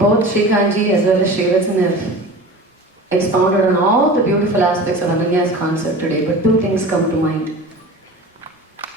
Both Srikanji as well as Srivatsan have expounded on all the beautiful aspects of Ananya's concert today, but two things come to mind.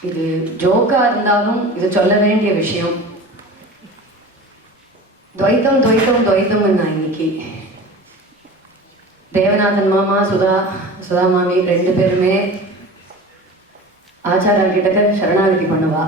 இது ஜோக்கா இருந்தாலும் இது சொல்ல வேண்டிய விஷயம். துவைத்தம் துவைத்தம் துவைத்தம் நான் இன்னைக்கு தேவநாதன் மாமா சுதா மாமி ரெண்டு பேருமே ஆச்சாரா கிட்டக்க சரணாகதி பண்ணுவா.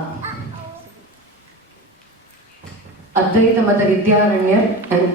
அத்வைத மத வித்யாரண்யர் அண்ட்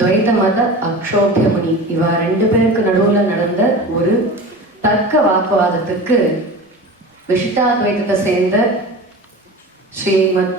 துவைத மத அக்ஷோபியமுனி இவா ரெண்டு பேருக்கு நடுவில் நடந்த ஒரு தர்க்க வாக்குவாதத்துக்கு விசிஷ்டாத்வைதத்தை சேர்ந்த ஸ்ரீமத்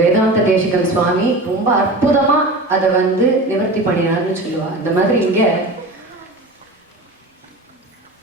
வேதாந்த தேசிகன் சுவாமி ரொம்ப அற்புதமா அதை நிவர்த்தி பண்ணினார்னு சொல்லுவா. இந்த மாதிரி இங்க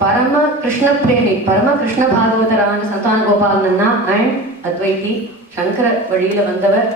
பரம கிருஷ்ண பிரேமி பரம கிருஷ்ண பாகவதரான சந்தான கோபாலனா அண்ட் அத்வைதி சங்கர வழியில வந்தவர்,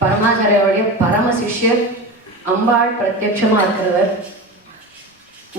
பரமாச்சாரியோடைய பரம சிஷ்யர், அம்பாள் பிரத்யட்சமா இருக்கிறவர்.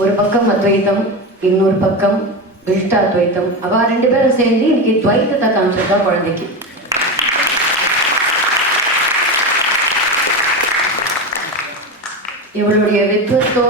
ஒரு பக்கம் அத்வைத்தம், இன்னொரு பக்கம் விசிஷ்டாத்வைத்தம். அவ ரெண்டு பேரும் சேர்ந்து இன்னைக்கு துவைத்தத்தை காமிச்சிருக்கா குழந்தைக்கு. இவளுடைய வித்வத்தோ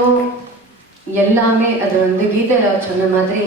எல்லாமே அது கீதையில சொன்ன மாதிரி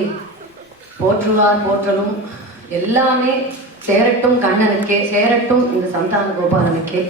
போற்றுவார் போற்றலும் எல்லாமே சேரட்டும் கண்ணனுக்கே, சேரட்டும் இந்த சந்தான கோபாலனுக்கே.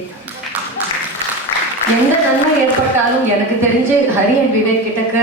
எந்த நன்மை ஏற்பட்டாலும் எனக்கு தெரிஞ்சு ஹரி அண்ட் விவேக் கிட்டக்க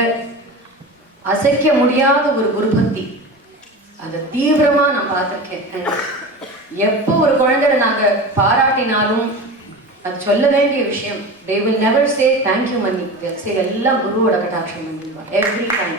அசைக்க முடியாத ஒரு குருபக்தி, அதை தீவிரமா நான் பார்த்திருக்கேன். எப்போ ஒரு குழந்தைய நாங்க பாராட்டினாலும் அது சொல்ல வேண்டிய விஷயம். they will never say thank you மன்னி, they'll say எல்லாம் குருவோட கட்டாட்சம் மன்னிப்பா every time.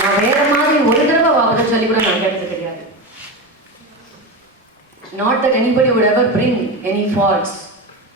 நான் வேற மாதிரி ஒரு தடவை வாபத சொல்லி கூட நான் கேட்டது கிடையாது. not that anybody would ever bring any faults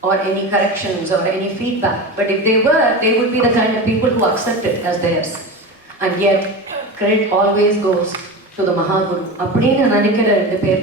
or any corrections or any feedback, but if they were, they would be the kind of people who accept it as theirs. And yet credit always goes to the Mahaguru. அப்படின்னு நினைக்கிற ரெண்டு பேர்.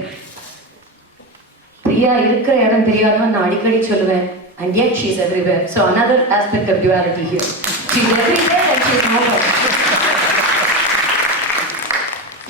பிரியா இருக்கிற இடம் தெரியாதவன் நான் அடிக்கடி சொல்லுவேன். And yet she is everywhere. So another aspect of duality here. She is everywhere and she is nowhere.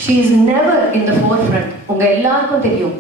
She is never in the forefront. உங்க எல்லாருக்கும் தெரியும்,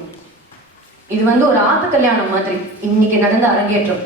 இது ஒரு ஆத்து கல்யாணம் மாதிரி. இன்னைக்கு நடந்த அரங்கேற்றம்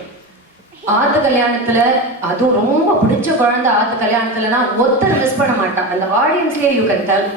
ஆத்து கல்யாணத்துல, அதுவும் ரொம்ப பிடிச்ச குழந்தை ஆத்து கல்யாணத்துலனா ஒருத்தர் மிஸ் பண்ண மாட்டான். அந்த ஆடியன்ஸ்லயே யூ கேன் டெல்.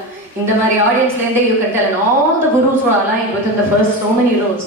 இந்த மாதிரி ஆடியன்ஸ்ல இருந்தே you can tell. And all the gurus were aligned within the first so many rows.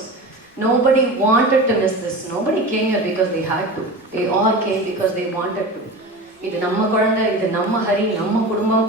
Nobody wanted to miss this. Nobody came here because they had to. They all came because they wanted to. இது நம்ம குழந்தை, இது நம்ம ஹரி, நம்ம குடும்பம்.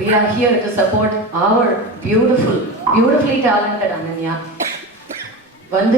We are here to support our beautifully talented Ananya.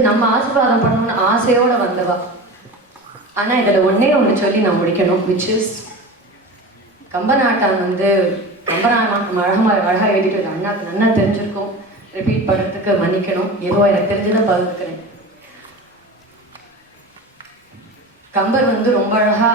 நம்ம ஆசீர்வாதம் பண்ணணும்னு ஆசையோட வந்தவா. ஆனா இதுல ஒண்ணு சொல்லி நான் முடிக்கணும், which is கம்பநாட்டம் கம்பராமாயணம் அழகா எழுதிட்டு அண்ணாக்கு நல்லா தெரிஞ்சிருக்கும். ரிப்பீட் பண்ணுறதுக்கு மன்னிக்கணும், ஏதோ எனக்கு தெரிஞ்சுதான் பகிர்ந்துக்கிறேன். கம்பர் ரொம்ப அழகா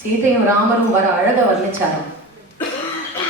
சீதையும் ராமரும் வர அழக வர்ணிச்சாராம்.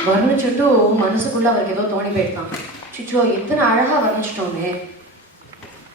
வர்ணிச்சுட்டு மனசுக்குள்ள அவருக்கு ஏதோ தோணி போயிருக்கான். சிச்சோ இத்தனை அழகா வர்ணிச்சிட்டோமே.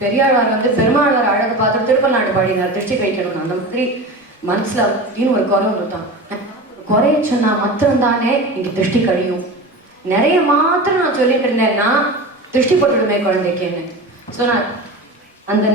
பெரியாழ்வார் பெருமாழ்வார் அழகு பார்த்து திருப்பநாடு பாடினார், திருச்சி வைக்கணும். அந்த மாதிரி மனசில் அப்படின்னு ஒரு குறை வந்துட்டான். குறைய சொன்னா மாத்திரம் தானே இங்கே திருஷ்டி கழியும். நிறைய மாத்திரம் நான் சொல்லிட்டு இருந்தேன்னா திருஷ்டி போட்டுடுமே குழந்தைக்குன்னு. ஸோ நான் அந்த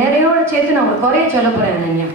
நிறையோட சேர்த்து நான் ஒரு குறைய சொல்ல போறேன். அனன்யா,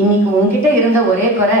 இன்னைக்கு உங்ககிட்ட இருந்த ஒரே குறை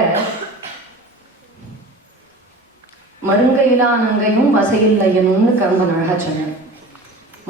மருங்கையிலா நங்கையும் வசையில்லையனும்னு கம்பன் அழகா சொன்னார்.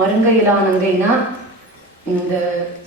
மருங்கையிலா நங்கைனா இந்த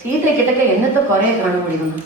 சீதை கிட்டக்க என்னத்தை குறைய காண முடியும்னா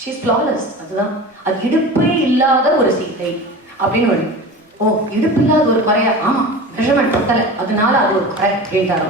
ஷீஸ் ஃப்ளாலஸ். அதுதான் அது. இடுப்பே இல்லாத ஒரு சீதை அப்படின்னு வரும். ஓ, இடுப்பு இல்லாத ஒரு குறையா? ஆமா, மெஷர்மெண்ட் பத்தலை, அதனால அது ஒரு குறை அப்படின்ட்டாரோ.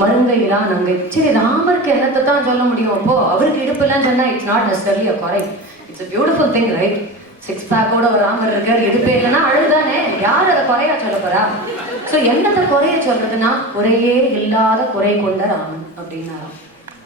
மருங்கையிலா நங்கை. சரி, ராமருக்கு என்னத்தை தான் சொல்ல முடியும்? அப்போ அவருக்கு இடுப்பு இல்லைன்னு சொன்னா இட்ஸ் நாட் நெசசரிலி அ குறை. It's a beautiful thing, right? 6 பேக்கோட ஒரு ராமர் இருக்கார், இடுப்பே இல்லைன்னா அழுதானே. யார் அதை குறையா சொல்ல போறா? ஸோ என்னத்தை குறைய சொல்றதுன்னா குறையே இல்லாத குறை கொண்ட ராமன் அப்படின்னாராம்.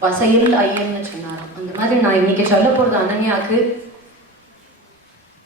வசையில் ஐயன்னு சொன்னாராம். அந்த மாதிரி நான் இன்னைக்கு சொல்ல போறது அனன்யாக்கு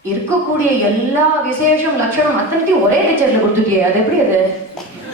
இருக்கக்கூடிய எல்லா விசேஷம் லட்சணம் அத்தனையும் ஒரே கச்சேரியில கொடுத்துட்டியே, அது எப்படி?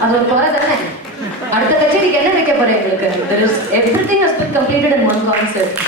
அது ஒரு குறை தானே. அடுத்த கச்சேரிக்கு என்ன வைக்க போறேன் எங்களுக்கு? Everything has been completed in one concept.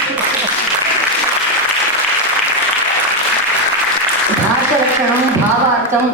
பாஷ லட்சணம், பாவார்த்தம்,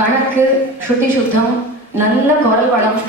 கணக்கு, ஸ்ருதி சுத்தம், நல்ல குரல் வளம்,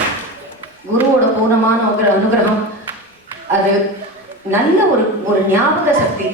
குருவோட பூர்ணமான அனுகிரகம், அது நல்ல ஒரு ஞாபக சக்தி,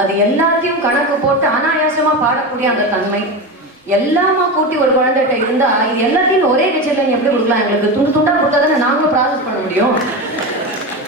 அது எல்லாத்தையும் கணக்கு போட்டு அனாயாசமா பாடக்கூடிய அந்த தன்மை எல்லாமா கூட்டி ஒரு குழந்தைகிட்ட இருந்தா இது எல்லாத்தையும் ஒரே கச்சேரியில் எப்படி கொடுக்கலாம்? எங்களுக்கு துண்டு துண்டா கொடுத்தா தானே நாங்களும் ப்ராசஸ் பண்ண முடியும்.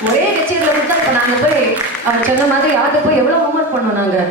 ஒரே கச்சேரியில் கொடுத்தா இப்போ நாங்கள் போய் அவர் சொன்ன மாதிரி யாருக்கு போய் எவ்வளோ ஹோம்ஒர்க் பண்ணோம்? நாங்கள்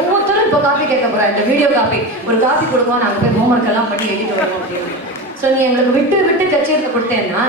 ஒவ்வொருத்தரும் இப்போ காப்பி கேட்க போகிறோம். இந்த வீடியோ காப்பி ஒரு காப்பி கொடுப்போம், நாங்கள் போய் ஹோம்ஒர்க் எல்லாம் பண்ணி எழுதிட்டு வருவோம் அப்படின்னு. ஸோ நீ எங்களுக்கு விட்டு விட்டு கச்சேரியில் கொடுத்தேன்னா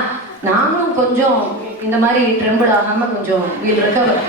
நாங்களும் கொஞ்சம் இந்த மாதிரி ட்ரெம்பிள் ஆகாமல் கொஞ்சம் வீல் ரெக்கவர்.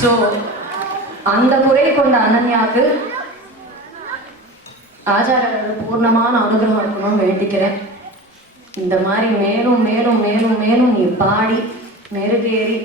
ஸோ அந்த குறை கொண்ட அனன்யாவுக்கு ஆச்சாரியர்கள் பூர்ணமான அனுகிரகம் இருக்கணும்னு வேண்டிக்கிறேன். இந்த மாதிரி மேலும் மேலும் மேலும் மேலும் நீ பாடி மெருகேறி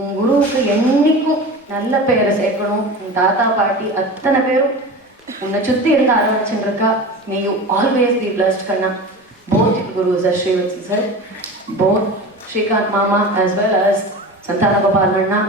உன் குருவுக்கு என்னைக்கும் நல்ல பெயரை சேர்க்கணும். உன் தாத்தா பாட்டி அத்தனை பேரும் உன்னை சுற்றி இருந்து அரவணைச்சுட்டு இருக்கா. May you always be blessed கண்ணா. Both gurus are Srivatsi sir, both Srikanth mama as well as சந்தான கோபாலண்ணா,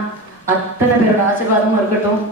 அத்தனை பேரோட ஆசீர்வாதமும் இருக்கட்டும்.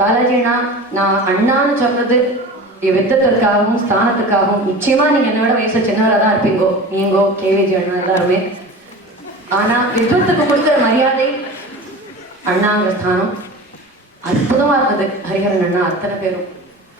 பாலாஜினா, நான் அண்ணான்னு சொல்றது வித்தத்திற்காகவும் ஸ்தானத்துக்காகவும். நிச்சயமா நீங்க என்னோட வயசு சின்னவராக தான் இருப்பீங்கோ, நீங்கோ கேவிஜி அண்ணா எல்லாருமே. ஆனா வித்வத்துக்கு கொடுக்குற மரியாதை அண்ணாங்கிற ஸ்தானம் அற்புதமா இருந்தது. ஹரிஹரன் அண்ணா அத்தனை பேரும்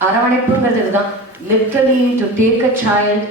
அரவணைப்புங்கிறது இதுதான். Literally to take a child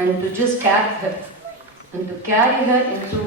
and to just carry her and to carry her into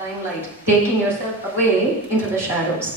limelight, taking yourself away into the shadows.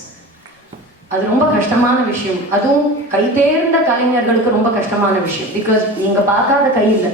அது ரொம்ப கஷ்டமான விஷயம். அதுவும் கை தேர்ந்த கலைஞர்களுக்கு ரொம்ப கஷ்டமான விஷயம். பிகாஸ் நீங்க பார்க்காத கை இல்லை.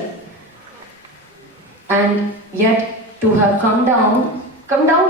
and yet to have come down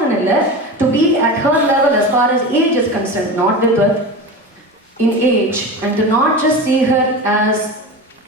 and இல்லை, to be at her level as far as age is concerned, not with birth, in age, and to not just see her as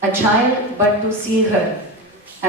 a child but to see her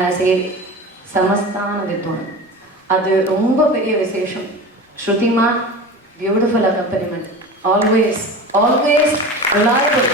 as a சமஸ்தான வித்வான். அது ரொம்ப பெரிய விசேஷம். ஸ்ருதிமா, beautiful accompaniment, always always reliable.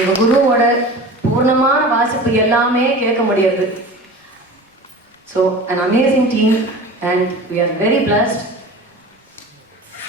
உங்க குருவோட பூர்ணமான வாசிப்பு எல்லாமே கேட்க முடியாது. So an amazing team and we are very blessed.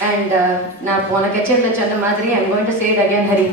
and நான் போன கச்சேரியில் சொன்ன மாதிரி I'm going to say it again, Hari,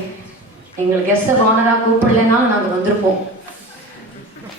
எங்களுக்கு கெஸ்ட் ஆனராக கூப்பிடலைனாலும் நாங்கள் வந்திருப்போம்.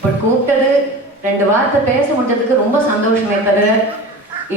பட் கூப்பிட்டது 2 வார்த்தை பேச முடிஞ்சதுக்கு ரொம்ப சந்தோஷமே தவிர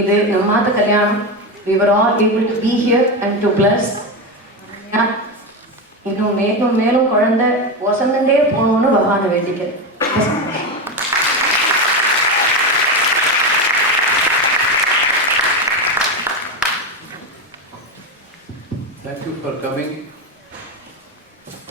இது நம்மாத்த கல்யாணம். we were all able to be here and to bless. இன்னும் மேலும் மேலும் குழந்தை வசந்தண்டே போகணும்னு பகவானை வேண்டிக்கிறேன். Thank you for coming.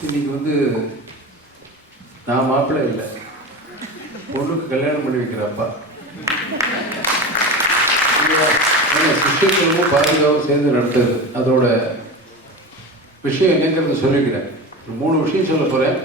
இன்னைக்கு நான் மாப்பிள்ளை இல்லை, பொண்ணுக்கு கல்யாணம் பண்ணி வைக்கிறப்பா. சிஷ்யத்துவமும் பாதுகாவும் சேர்ந்து நடத்துது. அதோட விஷயம் என்னங்கிறது சொல்லிக்கிறேன். 3 விஷயம் சொல்ல போகிறேன்.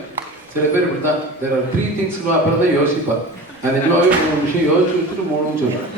சில பேர் இப்படி தான் there are 3 things அப்புறம் தான் யோசிப்பா. நான் நிஜமாகவே 3 விஷயம் யோசிச்சு வச்சுட்டு 3ன்னு சொல்கிறேன்.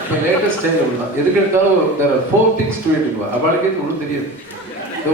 இப்போ லேட்டஸ்ட் ஸ்டைல் அப்படி தான். எதுக்கு எடுத்தாலும் there are 4 things to it. அவளுக்கே ஒன்றும் தெரியாது.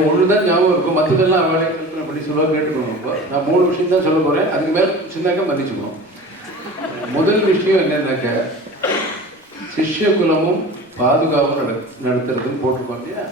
ஒன்று தான் ஞாபகம் இருக்கும், மற்றதெல்லாம் அவளே கல்பனை பண்ணி சொல்லுவா, கேட்டுக்கணும். இப்போ நான் 3 விஷயம் தான் சொல்ல போகிறேன். அதுக்கு மேலே சின்னாக்க மதிச்சுக்கணும். முதல் விஷயம் என்னன்னாக்க, சிஷ்ய குலமும் பாதுகாப்பும் நடத்துறதுன்னு போட்டிருக்கோம் இல்லையா?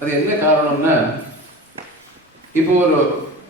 அது என்ன காரணம்னா, இப்போ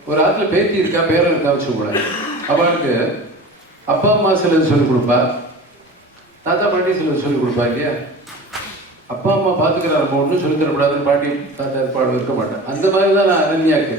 ஒரு ஆத்துல பேத்தி இருக்கா, பேரன் இருக்கா வச்சுக்கூடாது. அவளுக்கு அப்பா அம்மா சிலது சொல்லிக் கொடுப்பா, தாத்தா பாட்டி சிலது சொல்லிக் கொடுப்பா இல்லையா? அப்பா அம்மா பார்த்துக்கிறாரு, நம்ம ஒன்றும் சொல்லித் தரக்கூடாதுன்னு பாட்டி தாத்தா பாடு இருக்க மாட்டேன். அந்த மாதிரி தான் நான் அனன்யாக்கு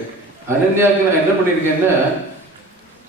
நான் என்ன பண்ணியிருக்கேன்னா,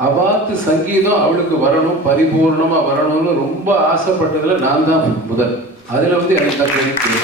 அவாத்து சங்கீதம் அவளுக்கு வரணும், பரிபூர்ணமா வரணும்னு ரொம்ப ஆசைப்பட்டதுல நான் தான் முதல். அதுல வந்து எனக்கு தான் கிடைக்கும்.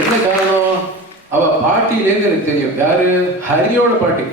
என்ன காரணம்? அவ பாட்டியிலேருந்து எனக்கு தெரியும். யாரு? ஹரியோட பாட்டி.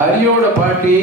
ஹரியோட பாட்டி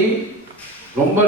ரொம்ப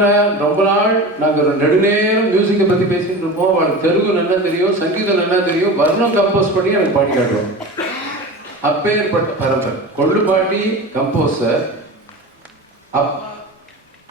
நாள் நாங்கள் நெடுநேரம் மியூசிக்கை பற்றி பேசிட்டு இருப்போம். அவளுக்கு தெலுங்கு நல்லா தெரியும், சங்கீதம் நல்லா தெரியும், வர்ணம் கம்போஸ் பண்ணி எனக்கு பாடி காட்டுவோம். அப்பேற்பட்ட பரம்பரை. கொள்ளு பாட்டி கம்போசர்,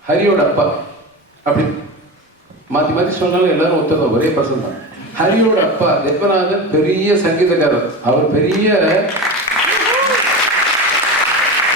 ஹரியோட அப்பா. அப்படி மாற்றி மாற்றி சொன்னாலும் எல்லாரும் ஒத்துதான், ஒரே பர்சன் தான். ஹரியோட அப்பா தெப்பநாதன் பெரிய சங்கீதக்காரர். அவர் பெரிய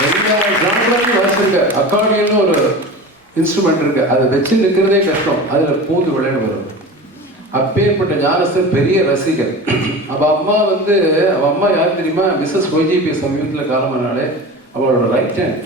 எல்லா ஜானராலையும் வாசிச்சிருக்கார். அக்கார்டியன்னு ஒரு இன்ஸ்ட்ருமெண்ட் இருக்கு, அதை வச்சு நிற்கிறதே கஷ்டம், அதுல பூந்து விளையாட வரும். அப்பேற்பட்ட ஞானஸ்தர், பெரிய ரசிகர். அவ அம்மா யார் தெரியுமா? மிஸ்ஸஸ் ஒய்ஜிபி சமீபத்தில் காலமானாலே அவளோட ரைட் ஹேண்ட்.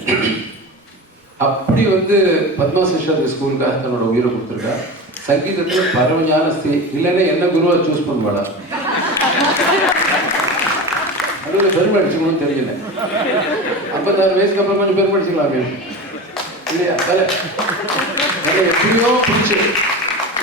அப்படி பத்மா சிஷாதி ஸ்கூலுக்காக தன்னோட உயிரை கொடுத்துருக்கா. சங்கீதத்தில் பரவ ஞானஸ்தி. இல்லைன்னா என்ன குருவா சூஸ் பண்ணுவாளா? அது பெருமை அடிச்சுக்கணும்னு தெரியல. 56 வயசுக்கு அப்புறம் கொஞ்சம் பெருமை அடிச்சுக்கலாமே இல்லையா?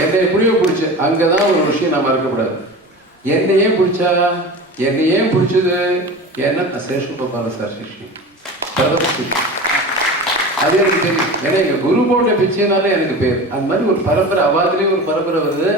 என்னை எப்படியோ பிடிச்சு அங்கதான் ஒரு விஷயம் நான் மறக்கப்படாது. என்னை ஏன் பிடிச்சது? ஏன்னா நான் சேஷகோபால சார் சிஷ்யம், அது எனக்கு தெரியும். ஏன்னா எங்க குரு போட்ட பிச்சைனாலே எனக்கு பேர். அந்த மாதிரி ஒரு பரம்பரை, அவாதிலேயே ஒரு பரம்பரை வருது.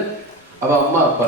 அவ அம்மா அப்பா.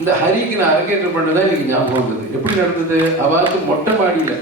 இந்த ஹரிக்கு நான் அரங்கேற்றம் பண்ணதான் எனக்கு ஞாபகம் வந்தது. எப்படி நடந்தது? அவாக்கு மொட்டை மாடியில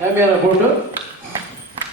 சாமியான போட்டு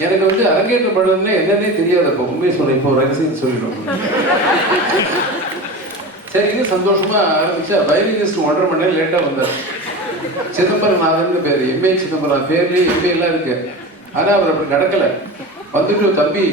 எனக்கு அரங்கேற்றம் பண்ணுறதுன்னா என்னன்னே தெரியாது. அப்போ உண்மையை சொல்ல, இப்போ ரகசியம் சொல்லிடுவோம். சரி, இது சந்தோஷமா ஆரம்பிச்சா. வயலினிஸ்ட் 1.5 மணி நேரம் லேட்டா வந்தார். சிதம்பரநாதன் பேர், எம்ஏ சிதம்பரம் பேர்லயே எம்ஏ எல்லாம் இருக்கு. ஆனா அவர் அப்படி நடக்கல. வந்துட்டு தம்பி,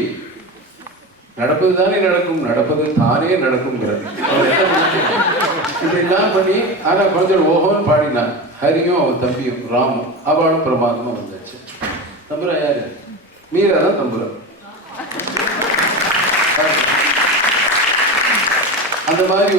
நடப்பது தானே நடக்கும், நடப்பது தானே நடக்கும்ங்கிறார். இப்படிலாம் பண்ணி ஆனா கொஞ்சம் ஓஹோன்னு பாடினான். ஹரியும் அவன் தம்பியும் ராமும் அவளும் பிரமாதமா வந்தாச்சு. தம்புரா யாரு? மீரா தான் தம்புரா. அந்த மாதிரி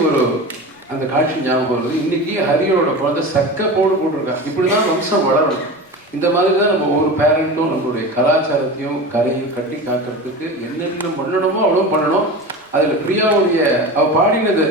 அந்த காட்சி ஞாபகம் வருது. இன்னைக்கு ஹரியோட குழந்தை சக்க போட்டிருக்காங்க. இப்படிதான் வம்சம் வளரணும். இந்த மாதிரி தான் நம்ம ஒவ்வொரு பேரண்ட்டும் நம்மளுடைய கலாச்சாரத்தையும் கரையும் கட்டி காக்கிறதுக்கு என்னென்ன பண்ணணுமோ அவ்வளோ பண்ணணும். அதுல பிரியாவுடைய அவ பாடினது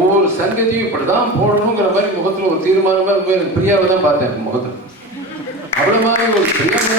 ஒவ்வொரு சங்கத்தையும் இப்படிதான் போடணுங்கிற மாதிரி முகத்துல ஒரு தீர்மானமா இருக்கும். எனக்கு பிரியாவை தான் பார்த்தேன் முகத்துல. அவ்வளவு மாதிரி ஒரு பிரியாவை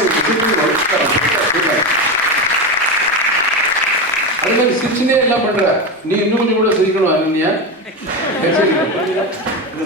அது மாதிரி சிரிச்சுனே எல்லாம் பண்ற. நீ இன்னும் கொஞ்சம் கூட சிரிக்கணும் அனன்யா.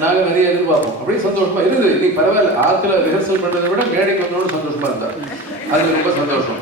நாங்க நிறைய எதிர்பார்ப்போம். அப்படியே சந்தோஷமா இருந்தது. இன்னைக்கு பரவாயில்ல, ஆத்துல ரிஹர்சல் பண்றதை விட மேடைக்கு வந்தோட சந்தோஷமா இருந்தா அது ரொம்ப சந்தோஷம்.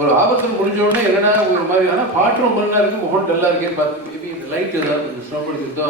ஒரு ஆபத்தில் முடிஞ்ச உடனே என்னன்னா ஒரு மாதிரி, ஆனா பாட்டு ரொம்ப நல்லா இருக்கு, முகம் டல்லா இருக்கேன்னு பார்த்து மேபி இந்த லைட் ஏதாவது கொஞ்சம் ஸ்லோ பண்ணிருந்தோ.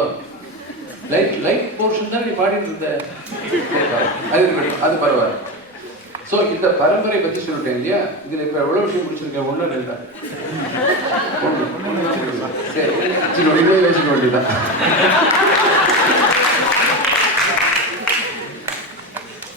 லைட் போர்ஷன் தான் நீ பாடிட்டு இருந்த, அது பரவாயில்ல. ஸோ இந்த பரம்பரை பற்றி சொல்லிட்டேன் இல்லையா? இதில் இப்போ எவ்வளோ விஷயம் பிடிச்சிருக்கேன். ஒன்றும் இல்லை, சரி ஒன்றுமே யோசிக்க வேண்டியதான்.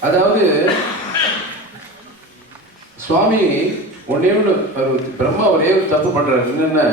அதாவது சுவாமி ஒன்னே ஒன்று, பிரம்மா ஒரே ஒரு தப்பு பண்றாரு. என்னன்னா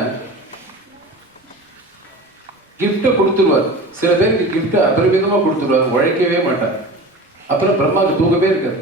கிஃப்டை கொடுத்துருவார். சில பேருக்கு கிஃப்ட் அபரிமிதமா கொடுத்துருவார், உழைக்கவே மாட்டார். அப்புறம் பிரம்மாவுக்கு தூக்கவே இருக்காது.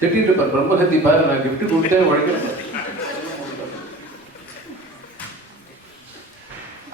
திட்டிட்டு இருப்பார், பிரம்மஹத்தி பாரு நான் கிஃப்ட் கொடுத்தேன் உழைக்கிறேன்.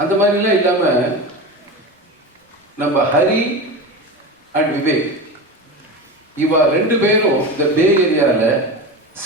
அந்த மாதிரிலாம் இல்லாம நம்ம ஹரி அண்ட் விவேக் இவா 2 பேரும் இந்த பே ஏரியால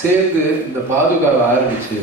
சேர்ந்து இந்த பாதுகாவை ஆரம்பிச்சு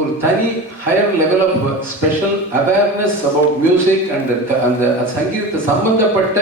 ஒரு தனி higher level of special awareness about music and அந்த சங்கீதத்தை சம்பந்தப்பட்ட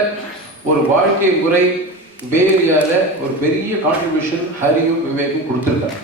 ஒரு வாழ்க்கை முறை பே ஏரியால ஒரு பெரிய கான்ட்ரிபியூஷன் ஹரியும் விவேக்கும் கொடுத்துருக்காங்க.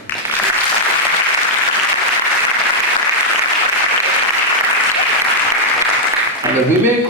அந்த விவேக்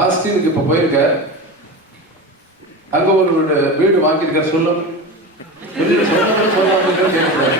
ஆஸ்டினுக்கு இப்ப போயிருக்க, அங்க ஒரு வீடு வாங்கியிருக்காரு. சொல்லும் சொல்லாமல் கேட்கக்கூடாது.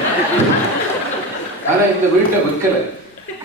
ஆனால் இந்த வீட்டில் விற்கலை,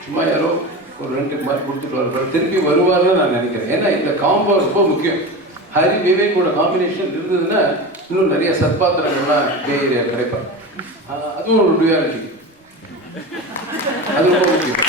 சும்மா யாரோ ஒரு 2 மார்க் கொடுத்துட்டு வர திருப்பி வருவார்னு நான் நினைக்கிறேன். ஏன்னா இந்த காம்போ ரொம்ப முக்கியம். ஹரி விவேக்கோட காம்பினேஷன் இருந்ததுன்னா இன்னும் நிறைய சத்பாத்திரங்கள்லாம் பே ஏரியா கிடைப்பாங்க. அதுவும் ஒரு டுயாலிட்டி, அது ரொம்ப முக்கியம்.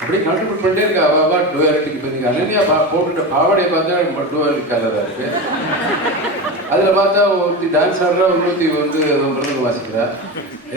அப்படியே கான்ட்ரிபியூட் பண்ணிட்டே இருக்கா அவா டுயாலிட்டிக்கு. இப்போ நீங்கள் அனன்யா போட்டுட்ட பாவடையை பார்த்தா டுயாலிட்டி கலராக இருக்கு. அதில் பார்த்தா ஒருத்தி டான்ஸ் ஆடுறா, இன்னொருத்தி வந்து மிருதங்கம் வாசிக்கிறா,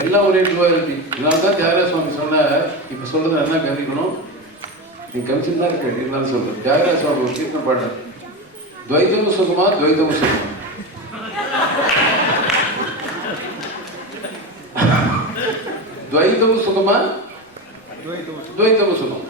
எல்லாம் ஒரே டுவாலிட்டி. இதனால தான் தியாகராஜ சுவாமி சொன்னார், இப்போ சொல்றது என்ன கவனிக்கணும், நீ கமிஷன் தான் இருக்கு இருந்தாலும் சொல்றேன். தியாகராஜ சுவாமி ஒரு கீர்த்தனம் பாடுறார், துவைதமும் சுகமா துவைதமும் சுகமா. துவைதமும் சுகமா துவைதமும் சுகம்.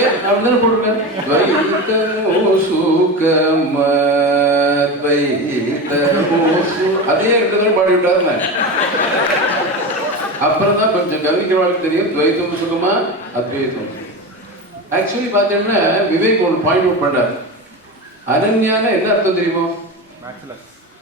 ஏன் அப்படிதானே போட்டுருக்கேன், துவைதமும் சுகமா அதே இருக்குதான் பாடிவிட்டாரு. அப்புறம் தான் கொஞ்சம் கவனிக்கிறவாளுக்கு தெரியும் துவைத்தம் சுகமா அத்வைத்தம். ஆக்சுவலி பார்த்தீங்கன்னா விவேக் ஒன்று பாயிண்ட் அவுட் பண்றாரு. அனன்யான என்ன அர்த்தம் தெரியுமோ,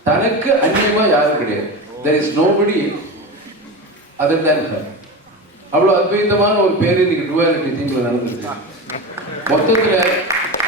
தனக்கு அந்நியமா யாரும் கிடையாது. there is nobody other than her. அவ்வளோ அத்வைத்தமான ஒரு பேர் இன்னைக்கு டுவாலிட்டி தீங்கில் நடந்துருக்கு. மொத்தத்துல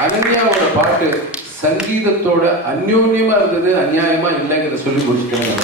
அனன்யாவோட பாட்டு சங்கீதத்தோட அந்யோன்யமா இருந்தது, அநியாயமா இல்லைங்கிறத சொல்லி முடிச்சுக்கணும்.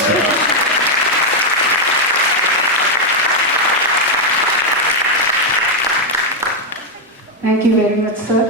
Thank you very much, sir.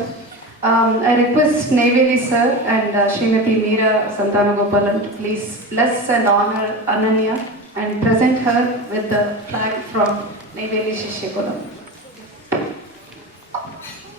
I request Neyveli sir and Srimati Meera Santanagopalan to please bless and honor Ananya and present her with the flag from Neyveli Shishyakulam.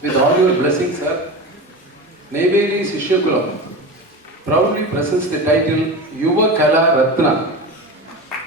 With all your blessings, sir, Neyveli Shishyakulam proudly presents the title Yuva Kala Ratna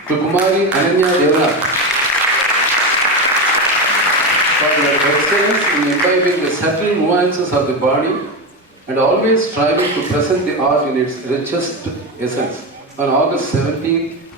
to Kumari Ananya Devanath for their excellence in imbibing the subtle nuances of the body and always striving to present the art in its richest essence. On August 17,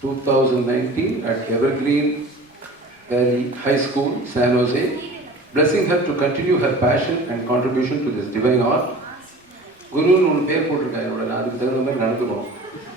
2019 at Evergreen Valley High School, San Jose, blessing her to continue her passion and contribution to this divine art. குருன்னு ஒன்று பேர் போட்டிருக்காரு, நான் அதுக்கு தகுந்த மாதிரி நடந்துக்கணும்.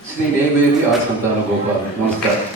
Sri Neyveli R சந்தான கோபால். நமஸ்காரம்.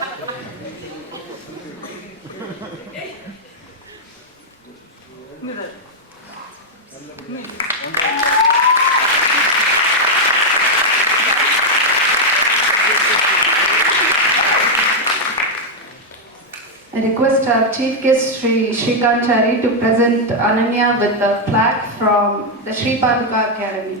I request our Chief Guest Sri Srikanchari to present Ananya with the plaque from the Sri Paduka Academy.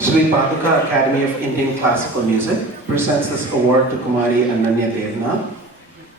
Sri Paduka Academy of Indian Classical Music presents this award to Kumari Ananya Devanath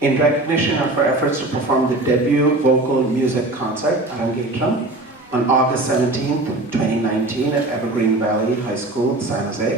in recognition of her efforts to perform the debut vocal music concert, Arangetram, on August 17th, 2019 at Evergreen Valley High School, San Jose,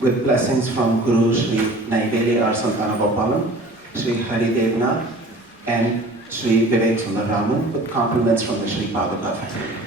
with blessings from Guru Sri Neyveli R. Santanagopalan, Sri Hariharan, and Sri Vivek Sundararaman, with compliments from the Sri Paduka family.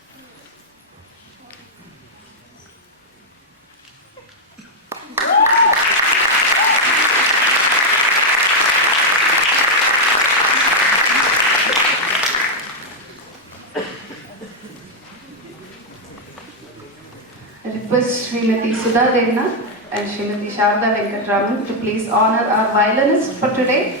I request Srimati Sudha Devanath and Srimati Sharda Venkatraman to please honor our violinist for today,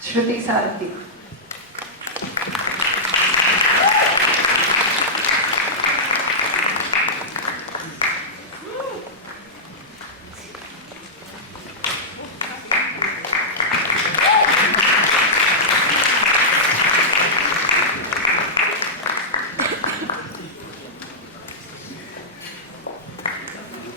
Shruti Sarathy.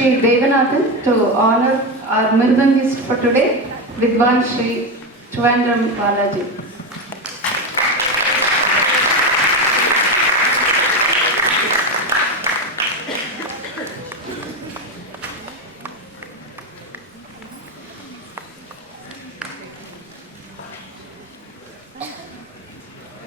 Shri Devanathan to honor our Mridangist for today, Vidwan Shri Trivandrum Balaji.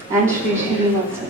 And Shri Srinivasa.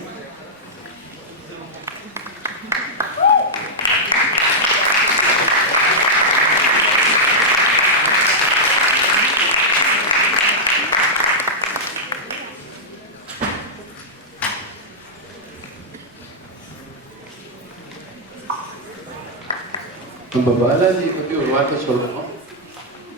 நம்ம பாலாஜியை பற்றி ஒரு வார்த்தை சொல்லணும்.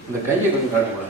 இந்த கையை கொஞ்சம் காட்டுங்க.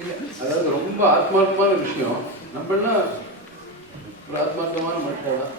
இல்லை, அதாவது ரொம்ப ஆத்மார்த்தமான விஷயம். நம்மளாம் ஒரு ஆத்மார்த்தமான மனுஷன் தான்.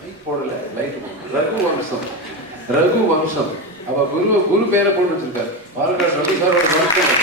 மைக் போடல, லைட் ரகு வம்சம். அவ குரு பேரை போட்டு வச்சிருக்காரு. பாலக்காடு ரகு சாரோட வம்சம்.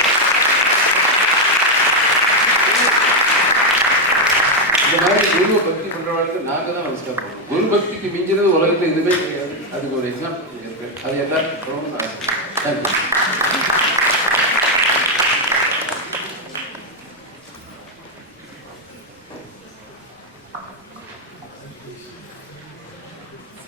இந்த மாதிரி குருவை பக்தி பண்றவங்களுக்கு நாங்க தான் நமஸ்காரம் பண்ணுவோம். குரு பக்திக்கு மிஞ்சினது உலகத்துல எதுவுமே கிடையாது. அதுக்கு ஒரு எக்ஸாம்பிள் இருக்கு. அது எல்லாருக்கும் சொல்லணும்னு ஆசை. Thank you.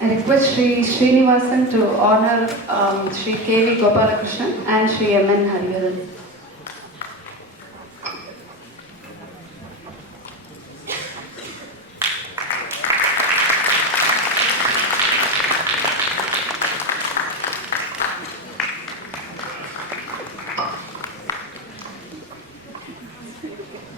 I request Shri Srinivasan to honor Shri K.V. Gopalakrishnan and Shri M.N. Hariharan.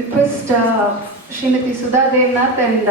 Request Srimati Sudha Devnath and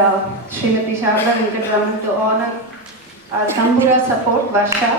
Srimati Sharda Venkataraman to honor our Tambura support, Varsha.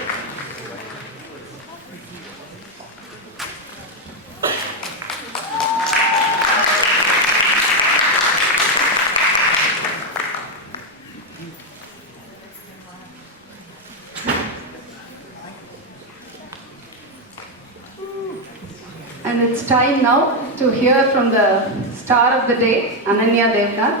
And it's time now to hear from the star of the day, Ananya Devanath.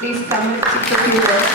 Please come and speak a few words.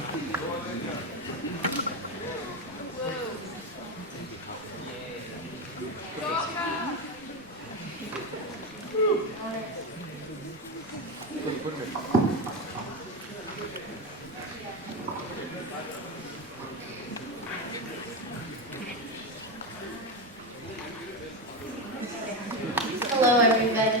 Hello, everybody.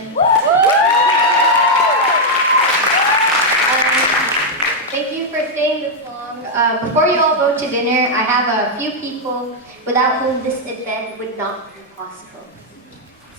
Thank you for staying this long. Before you all go to dinner, I have a few people without whom this event would not be possible.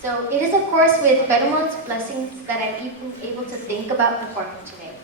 So it is, of course, with Perumal's blessings that I'm even able to think about performing today.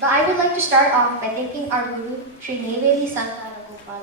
But I would like to start off by thanking our Guru, Sri Neveli Santana Gopal.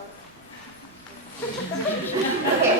Okay.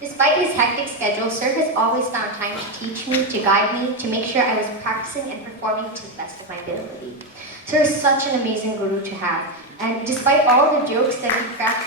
Despite his hectic schedule, Sir has always found time to teach me, to guide me, to make sure I was practicing and performing to the best of my ability. Sir is such an amazing guru to have, and despite all the jokes that he cracks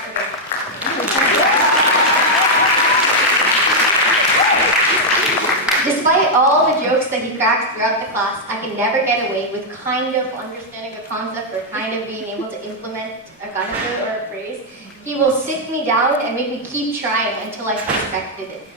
Despite all the jokes that he cracks throughout the class, I can never get away with kind of understanding a concept or kind of being able to implement a concept or a phrase. He will sit me down and make me keep trying until I perfected it.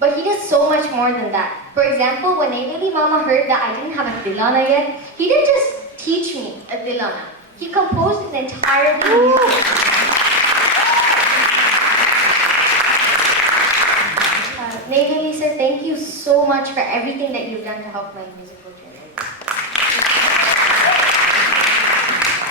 But he does so much more than that. For example, when Neveli Mama heard that I didn't have a tilana yet, he didn't just teach me a tilana. He composed an entirely new Neveli sir, thank you so much for everything that you've done to help my musical journey.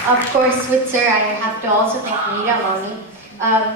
Of course, with sir, I have to also thank Mridangam.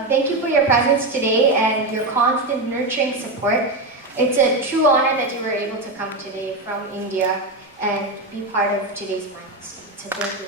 Thank you for your presence today and your constant nurturing support. It's a true honor that you were able to come today from India and be part of today's milestone. So thank you.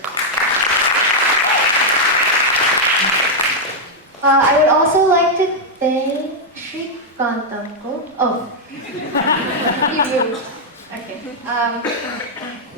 I would also like to thank Srikantanko. Oh, he moved. Okay.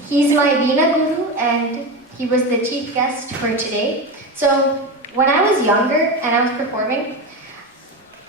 He's my Veena Guru and he was the chief guest for today. So when I was younger and I was performing,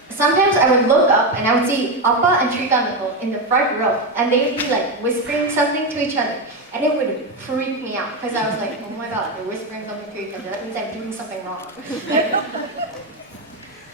sometimes I would look up and I would see Appa and Srikantanko in the front row and they would be like whispering something to each other. And it would freak me out because I was like, oh my god, they're whispering something to each other. That means I'm doing something wrong.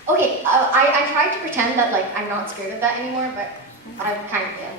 Okay, I tried to pretend that like I'm not scared of that anymore, but I kind of am.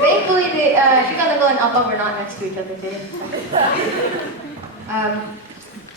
Thankfully, Srikantanko and Appa were not next to each other today.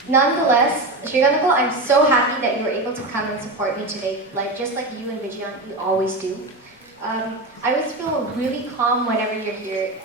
Nonetheless, Srikantanko, I'm so happy that you were able to come and support me today, just like you and Vijayan always do. I always feel really calm whenever you're here,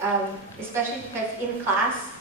especially because in class,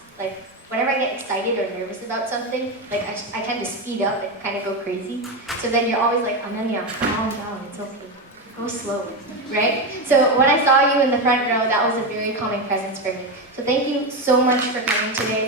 whenever I get excited or nervous about something, I tend to speed up and kind of go crazy. So then you're always like, Ananya, calm down, it's okay. Go slow, right? So when I saw you in the front row, that was a very calming presence for me. So thank you so much for coming today.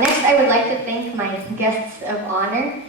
Next, I would like to thank my guests of honor,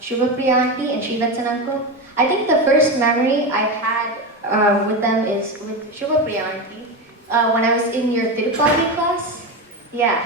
Shubhapriya Aunty and Srivatsan Uncle. I think the first memory I've had with them is with Shubhapriya Aunty when I was in your Tirupati class. Yeah.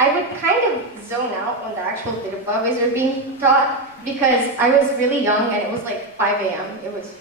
I would kind of zone out when the actual Tirupavis were being taught because I was really young and it was like 5 a.m. It was,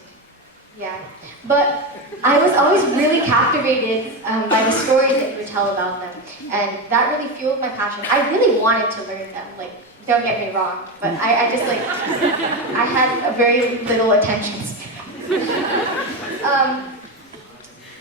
yeah. But I was always really captivated by the stories that you would tell about them. And that really fueled my passion. I really wanted to learn them, don't get me wrong, but I just I had a very little attention span.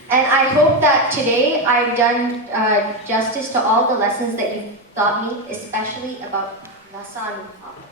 And I hope that today I've done justice to all the lessons that you've taught me, especially about Rasa and Papa.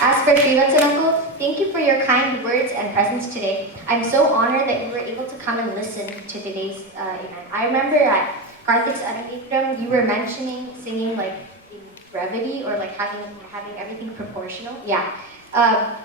As for Srivatsan Uncle, thank you for your kind words and presence today. I'm so honored that you were able to come and listen to today's event. I remember at Karthik's Arangetram, you were mentioning singing in brevity or having everything proportional. Yeah.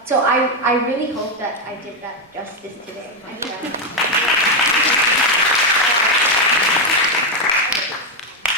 So I really hope that I did that justice today.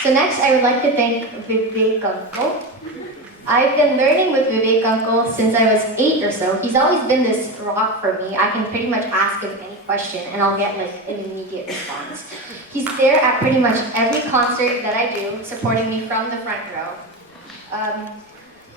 So next, I would like to thank Vivek Uncle. I've been learning with Vivek Uncle since I was 8 or so. He's always been this rock for me. I can pretty much ask him any question and I'll get an immediate response. He's there at pretty much every concert that I do, supporting me from the front row.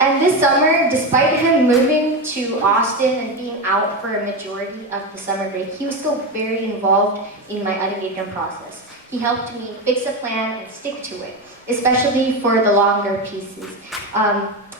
And this summer, despite him moving to Austin and being out for a majority of the summer break, he was still very involved in my Arangetram process. He helped me fix a plan and stick to it, especially for the longer pieces.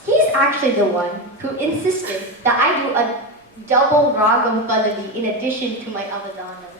He's actually the one who insisted that I do a double Ragam Pallavi in addition to my Avadhanam.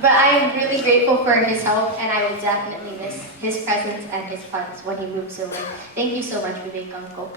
But I am really grateful for his help, and I will definitely miss his presence and his puns when he moves away. Thank you so much, Vivek Uncle.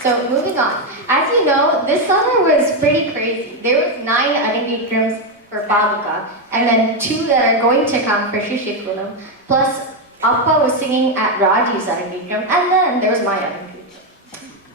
So moving on. As you know, this summer was pretty crazy. There was 9 Arangetrams for Paduka, and then 2 that are going to come for Shishikulam. Plus, Appa was singing at Raji's Arangetram, and then there was my Arangetram.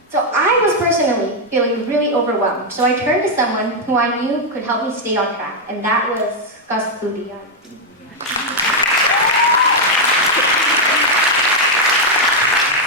So I was personally feeling really overwhelmed. So I turned to someone who I knew could help me stay on track, and that was Kasturiya.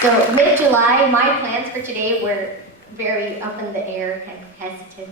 So mid-July, my plans for today were very up in the air and hesitant.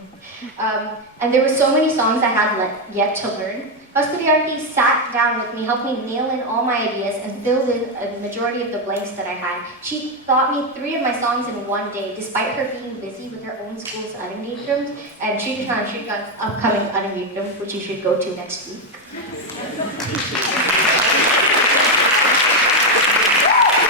And there were so many songs I had yet to learn. Kasturiya sat down with me, helped me nail in all my ideas, and filled in a majority of the blanks that I had. She taught me 3 of my songs in one day, despite her being busy with her own school's Arangetrams and Shrikant's upcoming Arangetram, which you should go to next week.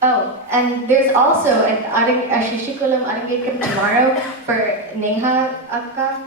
Oh, and there's also a Shishikulam Arangetram tomorrow for Neha Akka.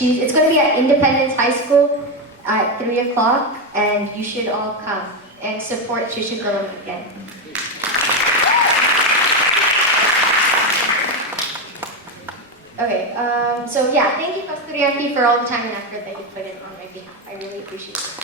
It's going to be at Independence High School at 3 o'clock, and you should all come and support Shishikulam again. Okay, so yeah, thank you Kasturiya for all the time and effort that you put in on my behalf. I really appreciate it.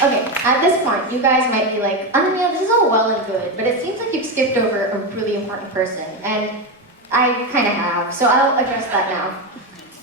Okay, at this point, you guys might be like, Ananya, this is all well and good, but it seems like you've skipped over a really important person, and I kind of have, so I'll address that now.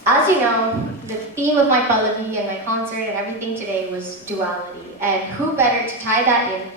As you know, the theme of my Pallavi and my concert and everything today was duality, and who better to tie that in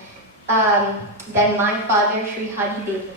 than my father, Sri Devanath.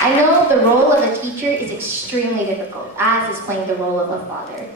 I know the role of a teacher is extremely difficult, as is playing the role of a father.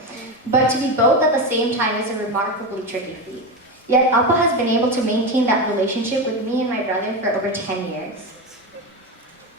But to be both at the same time is a remarkably tricky feat. Yet Appa has been able to maintain that relationship with me and my brother for over 10 years.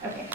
Okay.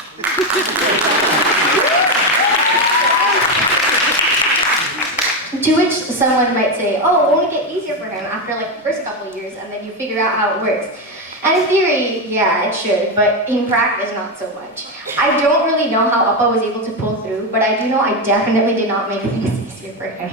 To which someone might say, oh, it won't get easier for him after like the first couple of years and then you figure out how it works. And in theory, yeah, it should, but in practice, not so much. I don't really know how Appa was able to pull through, but I do know I definitely did not make things easier for him.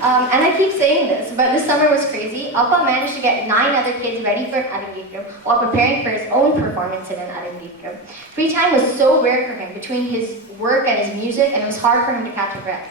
And I keep saying this, but this summer was crazy. Appa managed to get 9 other kids ready for an Arangetram while preparing for his own performance in an Arangetram. Free time was so rare for him between his work and his music, and it was hard for him to catch a breath.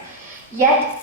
Yet,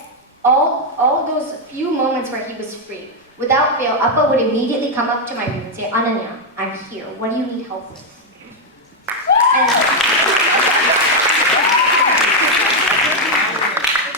all those few moments where he was free, without fail, Appa would immediately come up to my room and say, Ananya, I'm here. What do you need help with? And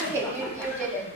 okay, you did it.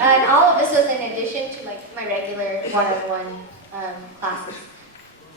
And all of this was in addition to like my regular one-on-one classes.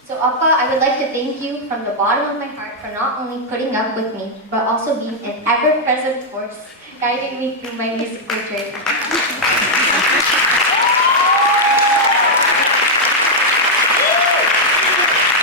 So Appa, I would like to thank you from the bottom of my heart for not only putting up with me, but also being an ever-present force guiding me through my musical journey.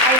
I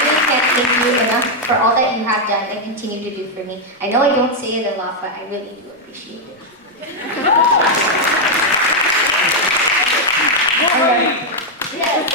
really can't thank you enough for all that you have done and continue to do for me. I know I don't say it a lot, but I really do appreciate it. Alright. Yes.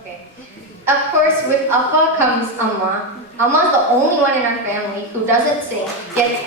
Okay. Of course, with Appa comes Amma. Amma's the only one in our family who doesn't sing, yet...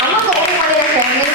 Amma's the only one in our family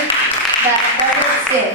that doesn't sing,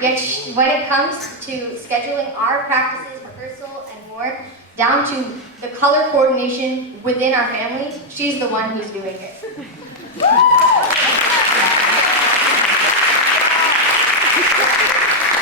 yet when it comes to scheduling our practices, rehearsal, and more, down to the color coordination within our family, she's the one who's doing it.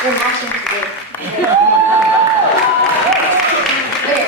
We're matching today. Okay.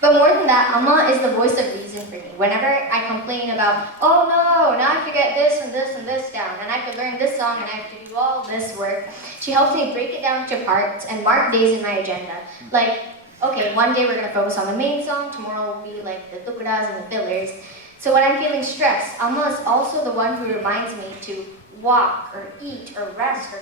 But more than that, Amma is the voice of reason for me. Whenever I complain about, oh no, now I have to get this and this and this down, and I have to learn this song, and I have to do all this work, she helps me break it down to parts and mark days in my agenda. Like, okay, one day we're going to focus on the main song, tomorrow will be like the tukudas and the fillers. So when I'm feeling stressed, Amma is also the one who reminds me to walk, or eat, or rest, or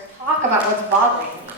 talk about what's bothering me.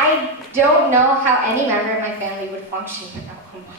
I don't know how any member of my family would function without Amma.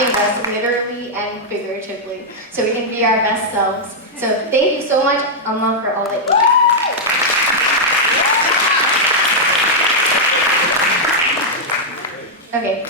reviving us literally and figuratively so we can be our best selves. So thank you so much, Amma, for all that you do. Okay,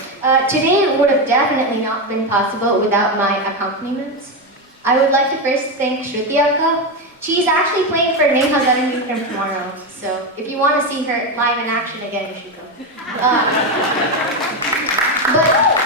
today would have definitely not been possible without my accompaniments. I would like to first thank Sruthi Akka. She's actually playing for Arangetram tomorrow, so if you want to see her live in action again, you should go. But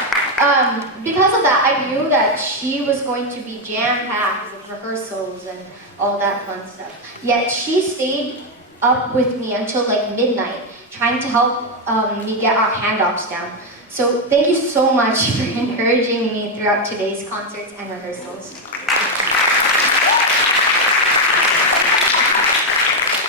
because of that, I knew that she was going to be jam-packed with rehearsals and all that fun stuff. Yet she stayed up with me until like midnight, trying to help me get our handoffs down. So thank you so much for encouraging me throughout today's concerts and rehearsals.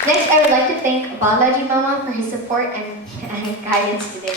Next, I would like to thank Balaji Mama for his support and guidance today.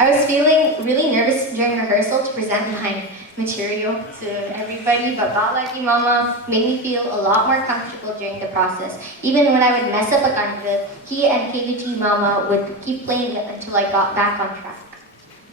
I was feeling really nervous during rehearsal to present my material to everybody, but Balaji Mama made me feel a lot more comfortable during the process. Even when I would mess up a Kanjira, he and KVG Mama would keep playing it until I got back on track.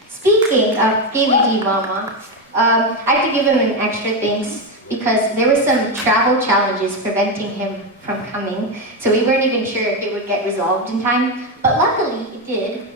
Speaking of KVG Mama, I have to give him an extra thanks because there were some travel challenges preventing him from coming, so we weren't even sure if it would get resolved in time, but luckily it did.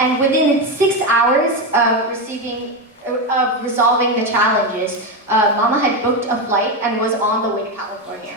And within 6 hours of resolving the challenges, Mama had booked a flight and was on the way to California.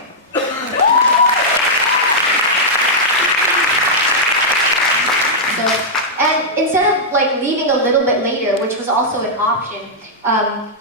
And instead of like leaving a little bit later, which was also an option,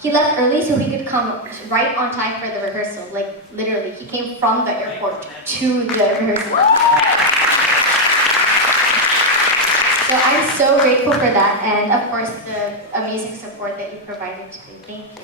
he left early so he could come right on time for the rehearsal. Like literally, he came from the airport to the rehearsal. So I'm so grateful for that, and of course the amazing support that you provided today. Thank you.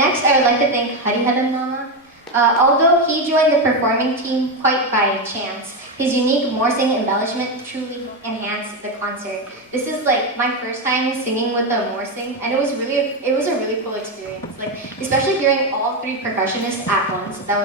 Next, I would like to thank Hariharan Mama. Although he joined the performing team quite by chance, his unique Morsing embellishment truly enhanced the concert. This is like my first time singing with the Morsing, and it was a really cool experience. Like especially hearing all three percussionists at once. That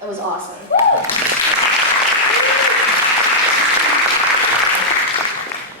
was awesome.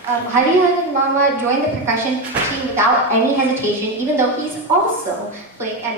Hariharan Mama joined the percussion team without any hesitation, even though he's also playing at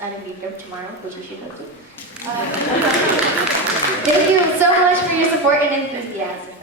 Arangetram tomorrow, which you should go to. Thank you so much for your support and enthusiasm.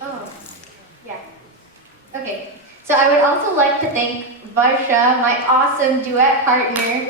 Oh, yeah. Okay. So I would also like to thank Varsha, my awesome duet partner.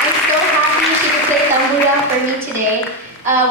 I'm so happy she could play tambura for me today.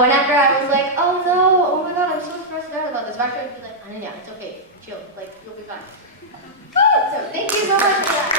Whenever I was like, oh no, oh my god, I'm so stressed out about this, Varsha would be like, Ananya, it's okay, chill, like, you'll be fine. So thank you so much for that.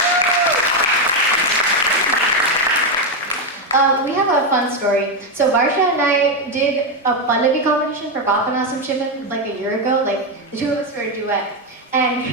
We have a fun story. So Varsha and I did a Pallavi competition for Papanasam Shivan like a year ago. Like the two of us were a duet. And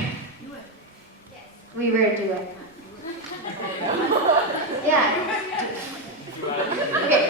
yes, we were a duet. Yeah. Okay.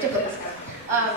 To put this down.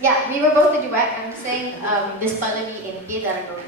Yeah, we were both a duet and sang this Pallavi in Hariharan.